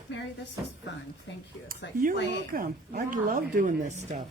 Mary, this is fun. Thank you. It's like You're playing. welcome. I love doing this stuff.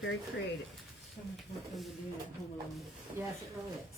Very creative. So much more fun to do at home alone. Yes, it really is.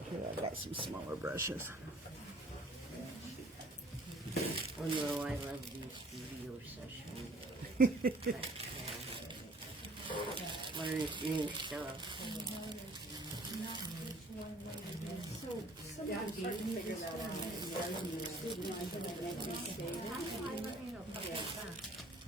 Okay, I've got some smaller brushes. Oh no, I love these studio sessions. Learn new stuff. So, some of the games figure that out.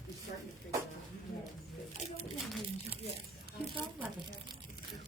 You're starting to figure it out.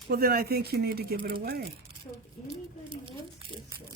Well, then I think you need to give it away. So if anybody wants this one,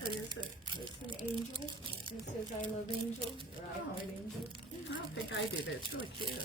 What is it? it's an angel. It says I love angels, or I heart angels. I don't think I do, but it's really cute.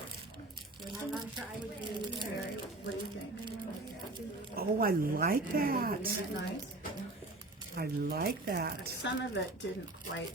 I'm not sure I would do Mary, what do you think? Oh, I like that. Is it nice? I like that. Some of it didn't quite,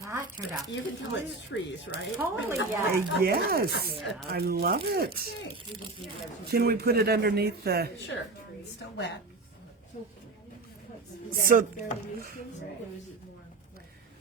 that turned out. you can tell it's trees, right? Totally, yeah. Yes, I love it. Can we put it underneath the? Sure, it's still wet.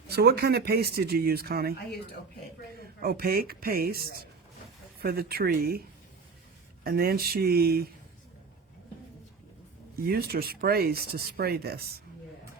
So what kind of paste did you use, Connie? I used opaque. Opaque paste for the tree, and then she used her sprays to spray this.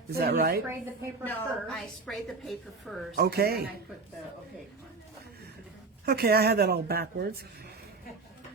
Is that You right? sprayed the paper No, first. I sprayed the paper first. Okay. And then I put the opaque one. Okay, I had that all backwards.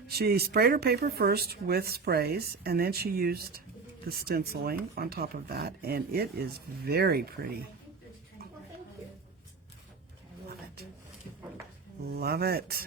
She sprayed her paper first with sprays, and then she used the stenciling on top of that, and it is very pretty. Love it.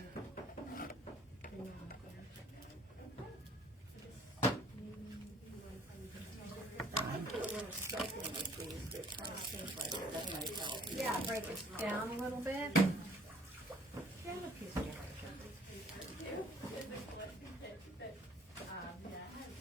Yeah, break it down a little bit.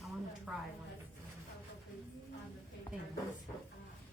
I want to try one of these things.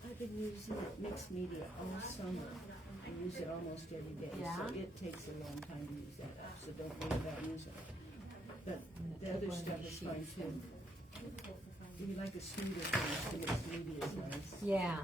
I've been using it mixed media all summer. I use it almost every day, Yeah? so it takes a long time to use that up, so don't worry about using it. But the other stuff is fine too. If you like a smoother finish, the mixed media is nice. Yeah,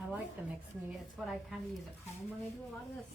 I like the mixed media. It's what I kind of use at home when I do a lot of this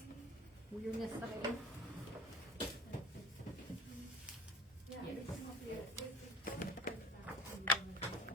weirdness that I do.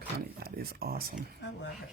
Connie, that is awesome. I love it.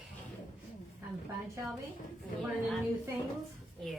I'm fine, Shelby. You're learning new things. Yeah.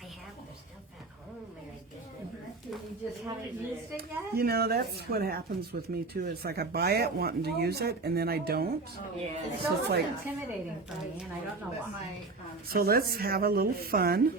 I have the stuff at home and I just never. You just haven't used it yet? You know, that's what happens with me too. It's like I buy it wanting to use it, and then I don't. Yeah. It's So it's like, intimidating for me, and I don't know But why. my, so let's have a little fun.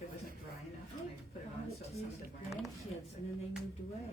it wasn't dry enough when I put it on, so some of the Grandkids, and then they moved away.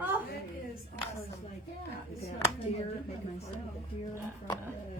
Oh, I was like, got deer, make myself a deer on Friday.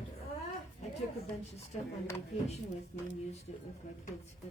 I took a bunch of stuff on vacation with me and used it with my kids, but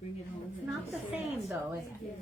bring it home. it's not the same though, is it?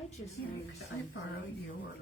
I just I borrow your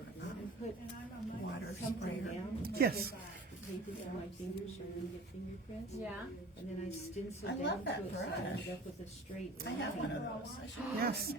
put water something sprayer. down. Yes. Painted on my fingers so I didn't get fingerprints. Yeah. And then I stenciled I down love to that it, so I ended brush. up with a straight I line. have one of those. I should- Yes.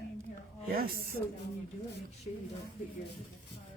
Yes. So when you do it, make sure you don't put your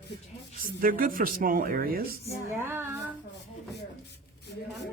protection. They're good down. for small areas. Yeah.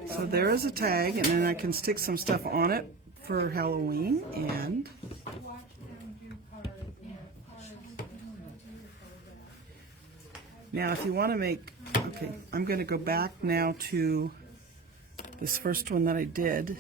So there is a tag, and then I can stick some stuff on it for Halloween. And now, if you want to make, okay, I'm going to go back now to this first one that I did.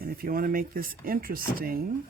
And if you want to make this interesting,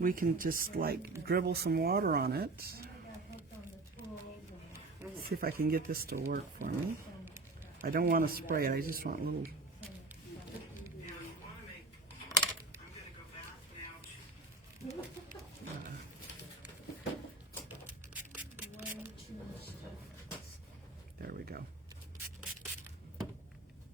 we can just like dribble some water on it. See if I can get this to work for me. I don't want to spray it, I just want a little. There we go.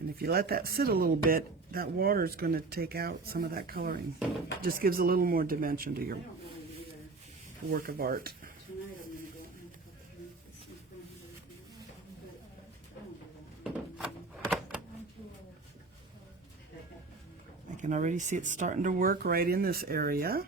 And if you let that sit a little bit, that water is going to take out some of that coloring. Just gives a little more dimension to your work of art. I can already see it starting to work right in this area.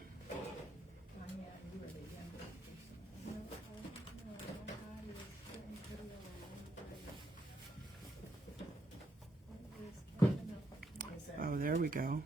Oh, there we go.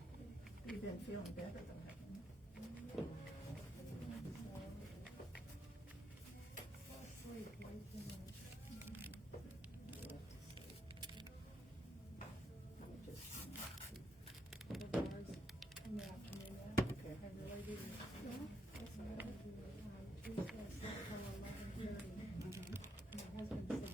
You did feeling better though.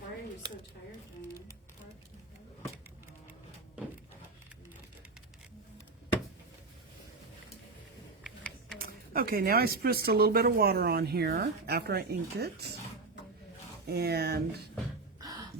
Why are you so tired, Diane? Okay, now I spruced a little bit of water on here after I inked it, and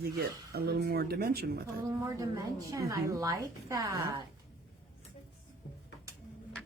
you get a little more dimension with A it. little more dimension. I like that.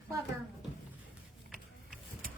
Clever.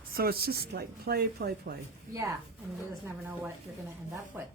So it's just like play, play, play. Yeah, and you just never know what you're going to end up with.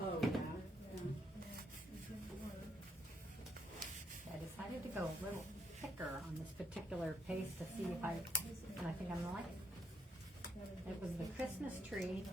Oh, yeah. I decided to go a little thicker on this particular paste to see if and I think I'm gonna like it. It was the Christmas tree.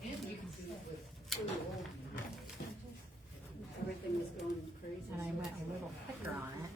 Everything was going crazy. And I went a little thicker on it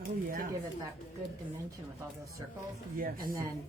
Oh, to yeah. give it that good dimension with all those circles. Yes. And then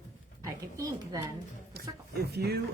I can ink then the circle. If you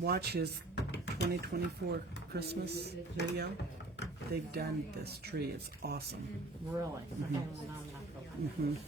watch his 2024 Christmas video, they've done this tree. It's awesome. Really? Okay, well, now I'm not going.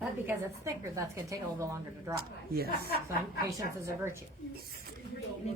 But because it's thicker, that's gonna take a little bit longer to dry. Yes. So patience is a virtue.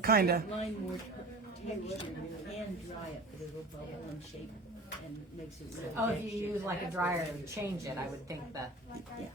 Kinda. Line more texture, you can dry it, but it'll bubble and shape and makes it really. Oh, if you use like a dryer and change it, I would think that.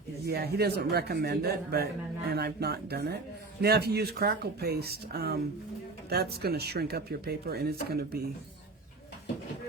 Yeah, he doesn't recommend it, and I've not done it. Now, if you use crackle paste, that's going to shrink up your paper, and it's going to be.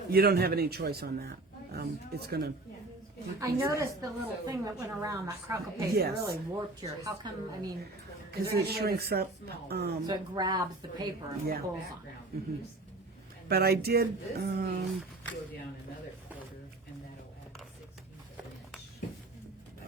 You don't have any choice on that. It's going to. I noticed the little thing that went around that crackle paste Yes. really warped your. How come? I mean, is Because there it any way shrinks up. so it grabs the paper and Yeah. pulls on it. But I did. Go down another quarter, and that'll add 1/16 of an inch.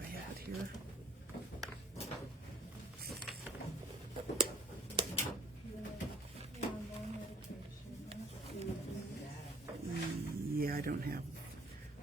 I have it here. Yeah, I don't have.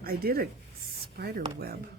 I did a spider web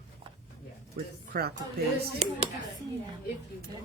with crackle paste. It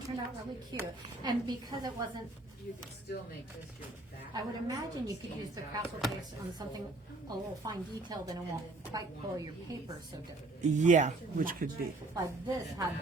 turned out really cute, and because it wasn't. You could still make this your back. I would imagine you could use the crackle paste on something a little fine detail, then it won't quite pull your paper so good. Yeah, which could be. Like this had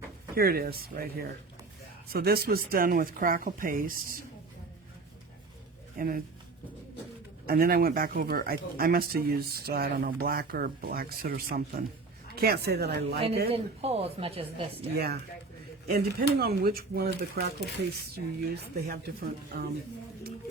the. Here it is, right here. So this was done with crackle paste, and then I went back over. I must have used I don't know black soot or something. Can't say that I like And it it. didn't pull as much as this did. Yeah, and depending on which one of the crackle pastes you use, they have different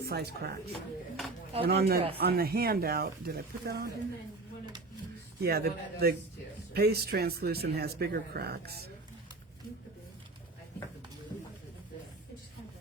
size cracks. Oh, And on interesting. the handout, did I put that on here? Yeah, the paste translucent has bigger cracks.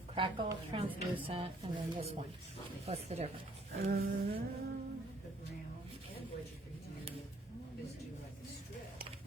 Crackle, translucent, and then this one. What's the difference?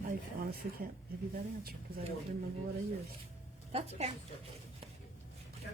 I honestly can't give you that answer because I don't remember what I used. That's fair.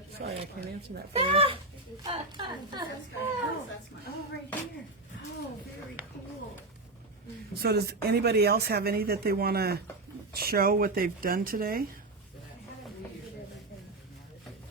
Sorry, I can't answer that for you. Oh, right here. Oh, very cool. So does anybody else have any that they want to show what they've done today?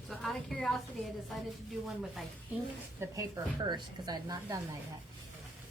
So out of curiosity, I decided to do one with I inked the paper first because I had not done that yet.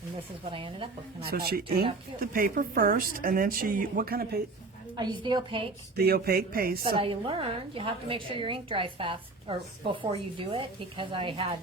And this is what I ended up with. And I So thought she it turned out inked cute. the paper first, and then what kind of paste? I used the opaque, The opaque paste. but So- I learned you have to make sure your ink dries fast or before you do it because I had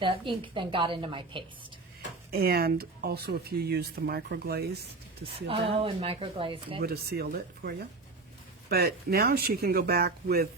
the ink then got into my paste. And also, if you use the microglaze to seal Oh, that, and microglazed would it. have sealed it for you. But now she can go back with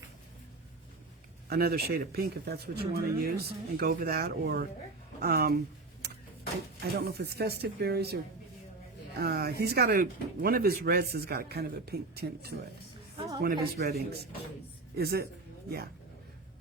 another shade of pink if that's what you want to use, and go over that. Or I don't know if it's festive berries or he's got one of his reds has got kind of a pink tint to it. One of his red inks. Is it? Yeah.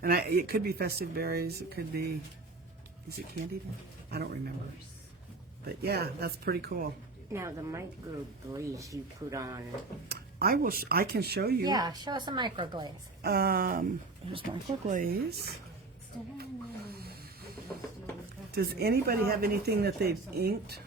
And it could be festive berries. It could be. Is it candied? I don't remember. But yeah, that's pretty cool. Now the micro glaze you put on. I can show you. Yeah, show us a microglaze. Here's microglaze. Does anybody have anything that they've inked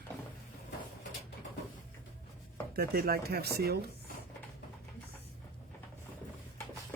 that they'd like to have sealed?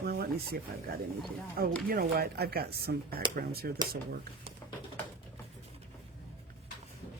Well, let me see if I've got anything. Oh, you know what? I've got some backgrounds here. This will work.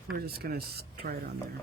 We're just going to try it on there.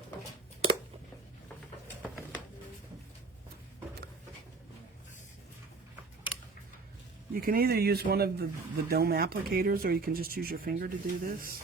You can either use one of the dome applicators, or you can just use your finger to do this.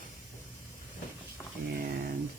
And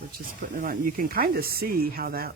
we're just putting it on. You can kind of see how that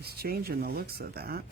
is changing the looks of that.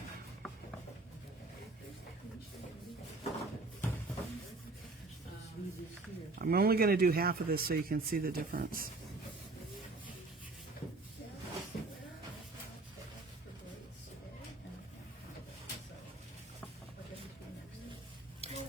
I'm only going to do half of this so you can see the difference.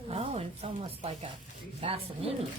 Oh, and it's almost like a Vaseline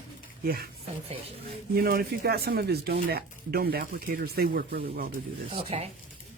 Yeah. sensation, right? You know, and if you've got some of his domed applicators, they work really well to do this. Okay.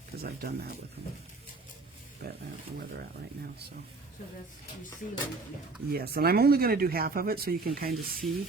Because I've done that with them. But I don't know where they're at right now, so. So that's, you're sealing it now. Yes, and I'm only going to do half of it so you can kind of see.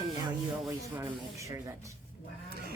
And now you always want to make sure that's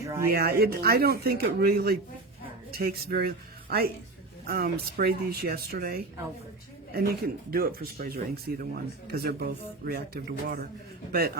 dry. Yeah, I don't think it really takes very. I sprayed these yesterday, Oh, good. and you can do it for sprays or inks, either one, because they're both reactive to water. But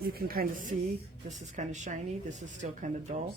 you can kind of see this is kind of shiny. This is still kind of dull.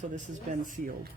So this has been sealed.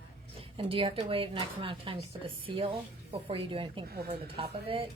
And do you have to wait an X amount of time for the seal before you do anything over the top of it?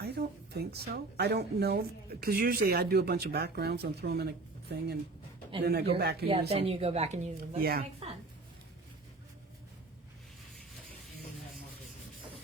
I don't think so. I don't know, because usually I do a bunch of backgrounds and throw them in a thing, and then I go you're- back and yeah, use then them. you go back and use them. That Yeah. makes sense.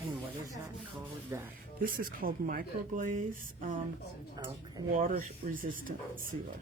And what is that called? This is called microglaze Okay. water resistant sealer.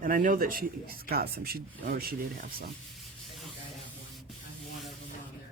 And I know that she's got some. She did have some.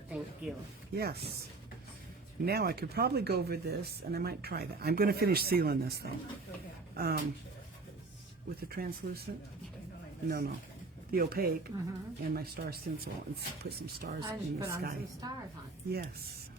Thank you. Yes. Now I could probably go over this, and I might try that. I'm going to finish sealing this thing. With the translucent? No. The opaque and my star stencil, and put some stars I in just the put on sky. some stars on it. Yes.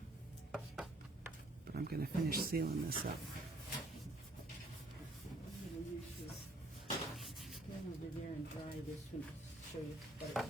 But I'm going to finish sealing this up. Go over there and dry this one, show you what it does.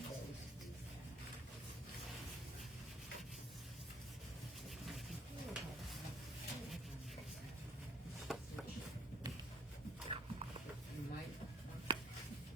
You might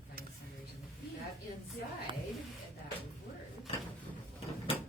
find some reason to put that inside, and that would work.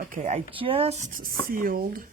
Okay, I just sealed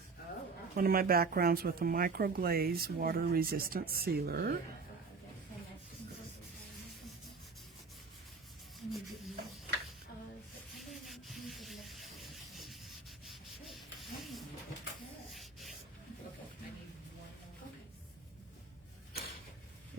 one of my backgrounds with a microglaze water resistant sealer.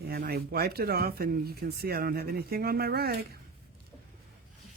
And I wiped it off, and you can see I don't have anything on my rag.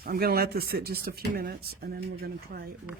I'm going to let this sit just a few minutes, and then we're going to try it with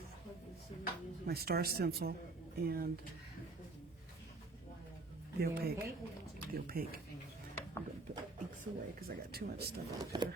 my star stencil and the opaque. The opaque. I'm going to put the inks away because I got too much stuff out there.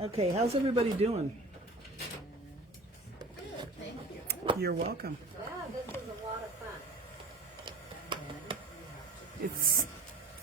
Okay, how's everybody doing? You're welcome. Yeah, this is a lot of fun. It's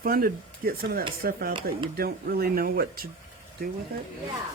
fun to get some of that stuff out that you don't really know what to do with it. Yeah.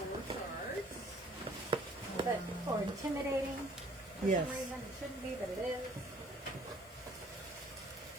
But, or intimidating. For Yes. some reason, it shouldn't be, but it is.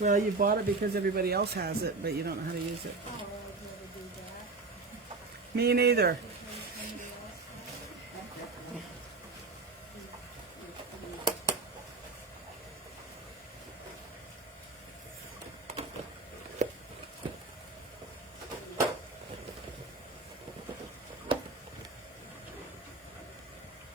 Well, you bought it because everybody else has it, but you don't know how to use it. Oh, I would never do that. Me neither.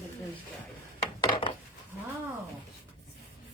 but it does dry. Oh.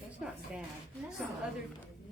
It's not bad. Some other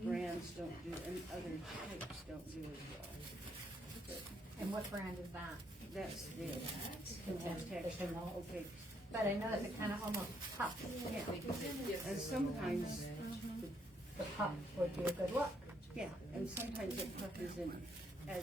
brands don't do, and other types don't do as well. And what brand is that? That's the texture, opaque. But I notice it kind of almost puffs. And sometimes, The puff would be a good look. yeah, and sometimes the puff isn't as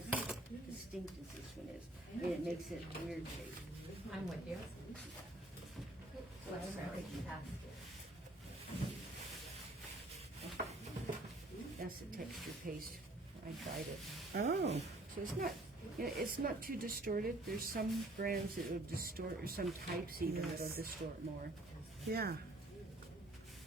distinct as this one is. I mean, it makes it weird shape. I'm with you. Let's start with that. That's the texture paste. I tried it. Oh, So it's not, you know, it's not too distorted. There's some brands that will distort, or some types even that'll Yes. distort more. yeah.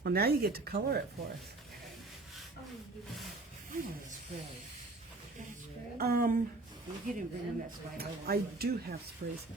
Well, now you get to color it for us. You get in room, that's why I want. I do have sprays.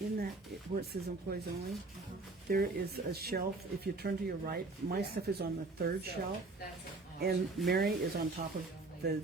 In that, where it says employees only, there is a shelf, if you turn to your right, my stuff is on the third shelf, and Mary is on top of the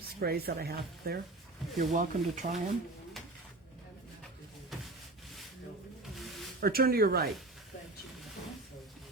sprays that I have there. You're welcome to try them. Or turn to your right.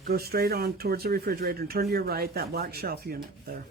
Go straight on towards the refrigerator and turn to your right, that black shelf unit there.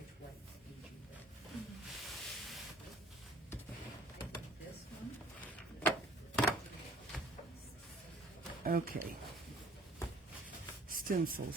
Okay. Stencils.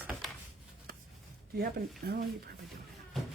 Do you happen? No, you probably don't.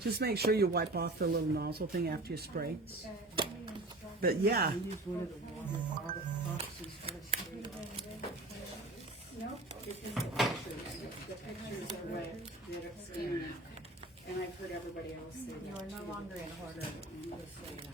Just make sure you wipe off the little nozzle thing after you spray. But yeah, Use one of the water boxes for a spray. No, because the pictures are what, that are scanning. And I've heard everybody else say You that are no too. longer in order. Just so you know.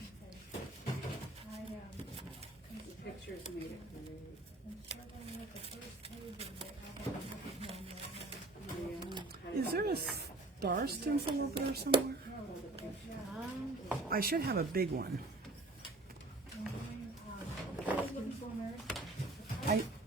The pictures made it great. is there a star stencil over there somewhere? I should have a big one.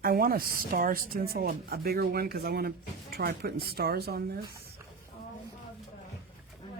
I want a star stencil, a bigger one, because I want to try putting stars on this. I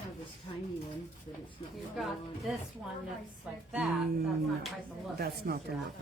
have this tiny one, but it's not. You've what I got want. this one that's like that. That's not quite the look. That's not the You're look.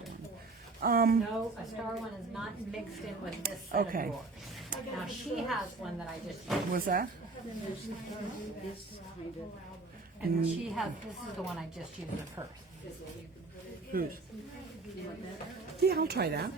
after. No, a star one is not mixed in with this set Okay. of yours. Now she has one that I just used, Was that? This kind of, and she has, this is the one I just used of hers. Whose? Yeah, I'll try that.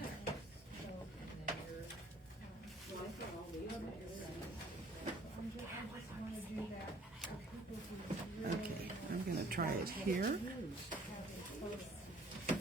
Okay, I'm gonna try it here.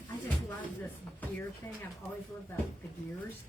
I just love this gear thing. I've always loved the gears.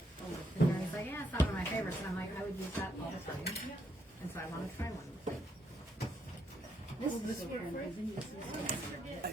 And Mary's like, yeah, it's not one of my favorites. And I'm like, I would use that all the time. And so I want to try one.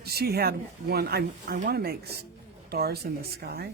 She had one. I want to make stars in the sky,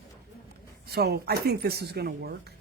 so I think this is going to work.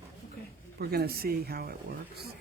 We're going to see how it works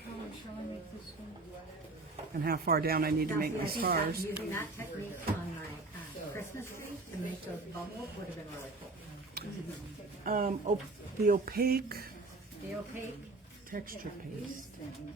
and how far down I need to make the stars. Using that technique on my Christmas tree to make those bubbles would have been really cool. The opaque The opaque, texture paste.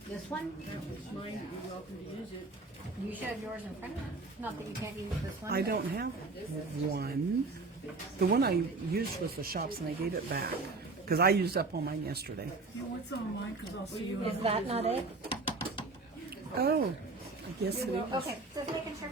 this one, mine, you're welcome to use it. you showed yours in front of me. Not that you can't use this one. I don't have one. The one I used was the shops, and I gave it back because I used up all mine yesterday. What's on mine? Because I'll see you. Is that not it? Oh, I guess it is. Okay, just making sure.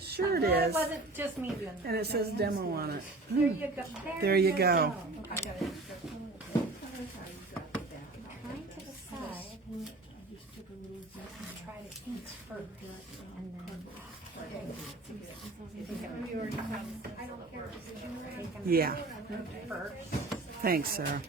Sure it No, it is. wasn't just me doing that. And it says demo on it. There you go. There you go. Trying to decide. Try to eat first and then. Yeah. First. Thanks, Sarah.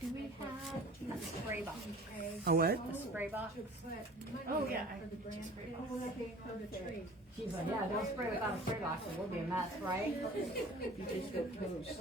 Do we have a spray box? A what? A spray box? Oh, yeah. She's like, yeah, don't spray without a spray box, or we'll be a mess, right? You just go close.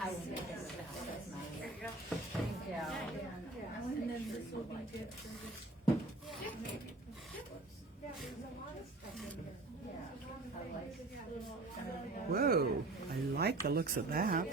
I will make it. Thank you. And then this will be good for Whoa, I like the looks of that.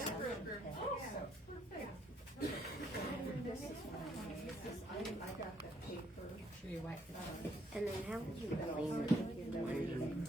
Sure you wipe it out. And then how would you clean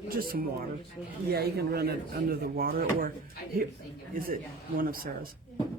it? Just some water. Yeah, you can run it under the water, or here, is it one of Sarah's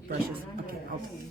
brushes? Okay,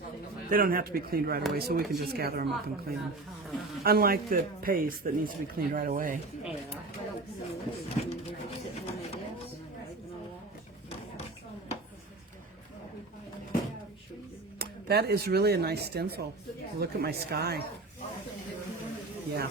they don't have to be cleaned right away, so we can just gather them up and clean them. Unlike the paste that needs to be cleaned right away. That is really a nice stencil. Look at my sky. Yeah.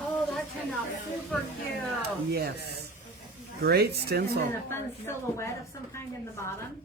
Oh, that turned out super cute. Yes. Great And stencil. then a fun silhouette of some kind in the bottom.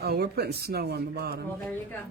Oh, we're putting snow on the Well, bottom. there you go.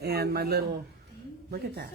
And my little, look at that.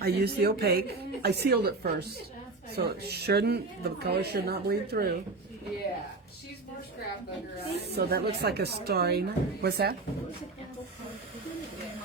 I used the opaque. I sealed it first. So it shouldn't, the color should not bleed through. Yeah, she's more scrapbooker. So that looks like a starry night. What's that?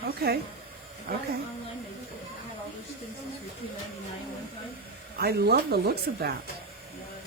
Okay. Okay. I love the looks of that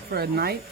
for a night.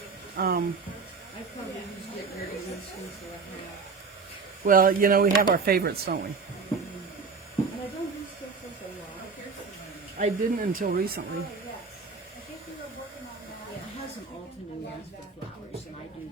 Well, you know, we have our favorites, don't we? I didn't until recently. It has an alternate use for flowers, and I do.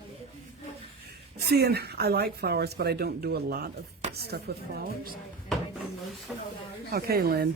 See, and I like flowers, but I don't do a lot of stuff with flowers. Okay, Lynn.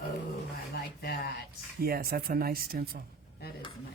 Oh, I like that. Yes, that's a nice stencil. That is a nice one.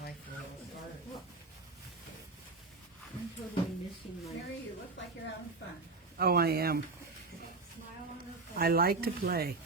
I like the little heart. I'm totally missing my. Mary, you look like you're having fun. Oh, I am. I like to play.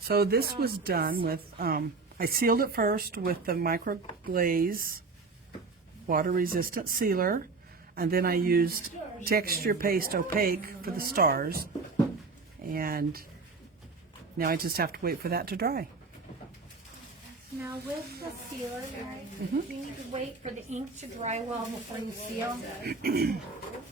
So this was done with, I sealed it first with the micro glaze water resistant sealer, and then I used texture paste opaque for the stars, and now I just have to wait for that to dry. Now with the sealer, do you need to wait for the ink to dry well before you seal?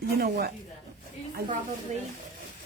You know what? Probably.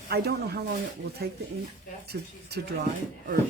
I don't know how long it will take the ink to dry, or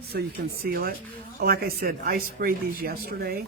so you can seal it. Like I said, I sprayed these yesterday,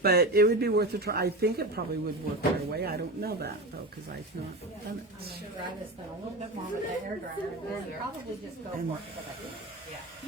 but it would be worth a try. I think it probably would work right away. I don't know that though, because I've not done it. Dry this thing a little bit more with the air dryer, and then probably just go for it.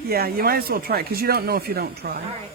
Yeah, you might as well try it because you don't know if you don't try. I'm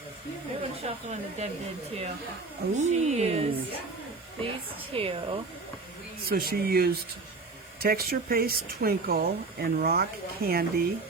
going to show off the one that Deb did too. Ooh. She used these two. So she used texture paste twinkle and rock candy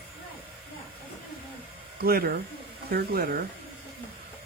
glitter, clear glitter.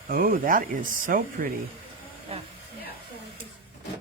Oh, that is so pretty.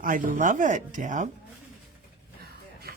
I love it, Deb.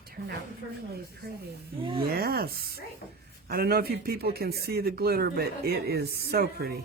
Turned out really pretty. Yes. I don't know if you people can see the glitter, but it is so pretty.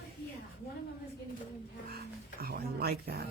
Oh, I like that.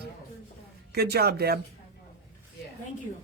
Good job, Deb. Thank you.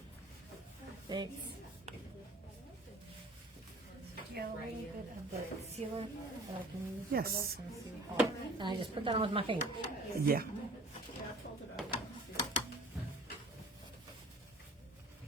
Thanks. Do you have a little bit of the sealer that I can use? Yes. And I just put that on with my finger. Yeah.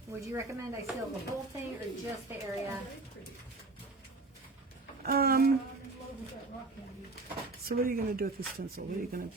Would you recommend I seal the whole thing or just the area? So what are you going to do with the stencil? What are you going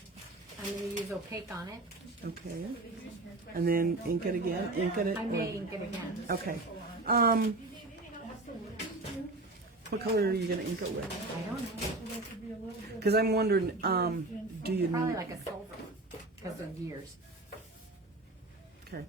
I'm going to use opaque on it. to, okay. And then ink it again? Ink it? I may ink it again. Okay. What color are you going to ink it with? I don't know. Because I'm wondering, do you Probably need, like a silver because of years. okay.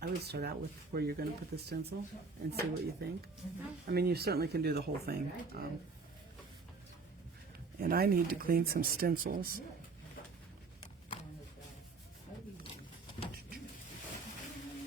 I would start out with where you're going to put the stencil and see what you think. I mean, you certainly can do the whole thing. And I need to clean some stencils.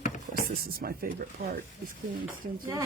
Of course, this is my favorite part, is cleaning stencils.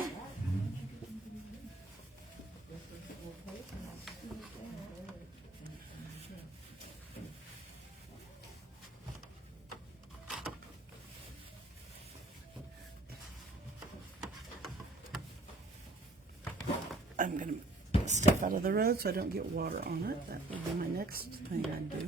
I'm going to step out of the road so I don't get water on it. That will be my next thing I do.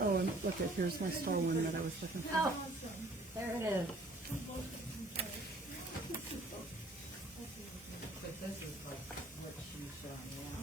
Oh, and look at, here's my star one that I was looking for. Oh, there it is. But this is like what she's showing now.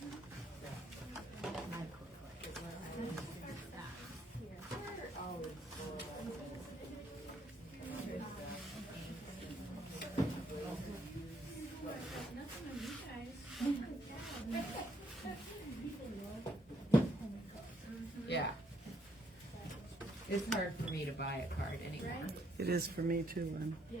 It's hard for me to buy a card anymore. It is for me too, Lynn. They're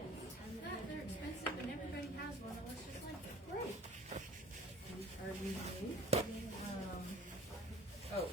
expensive and everybody has one, and let's just like it. Right. Are we new? Oh.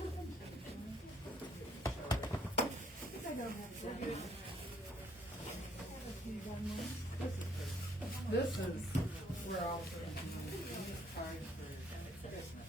This is where all the cards for Christmas.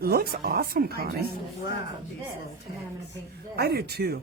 Looks awesome, Connie. Wow, these This, little and then I'm gonna paint this. I do too.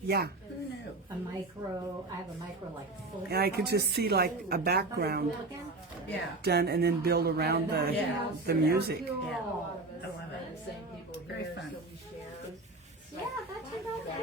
Yeah. A micro, I have a micro like full. And I could just see like a background Yeah, done and then build around the music. Cool. I love it. Very fun. Yeah, that turned out good.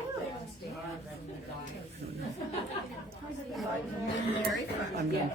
Very fun. I'm done.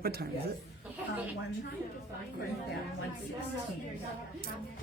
What time is it? 1:16.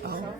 Oh.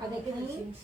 Are they clean?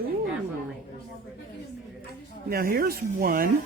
Ooh. Now here's one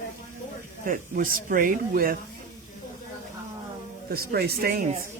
that was sprayed with the spray stains.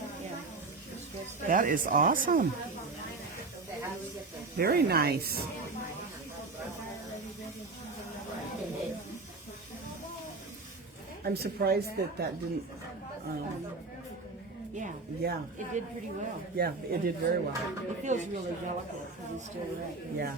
That is awesome. Very nice. I'm surprised that didn't. Yeah, Yeah, it did pretty well. yeah, it did very well. It feels really delicate because it's still wet. Yeah.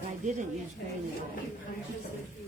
And I didn't use green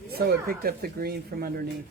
So it picked up the green from underneath.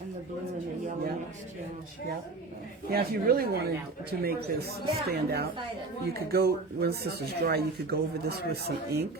and the blue and the yellow Yeah. mixed, yeah. Yeah. Yeah, if you really wanted to make this stand out, you could go, once this is dry, you could go over this with some ink.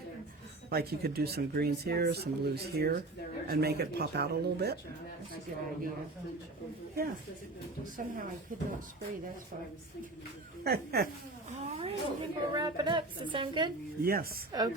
Like you could do some greens here, some blues here, and make it pop out a little bit. That's a good idea. Yeah. Somehow I could not spray, that's why. All right, I think we'll wrap it up. Does that sound good? Yes. Okay.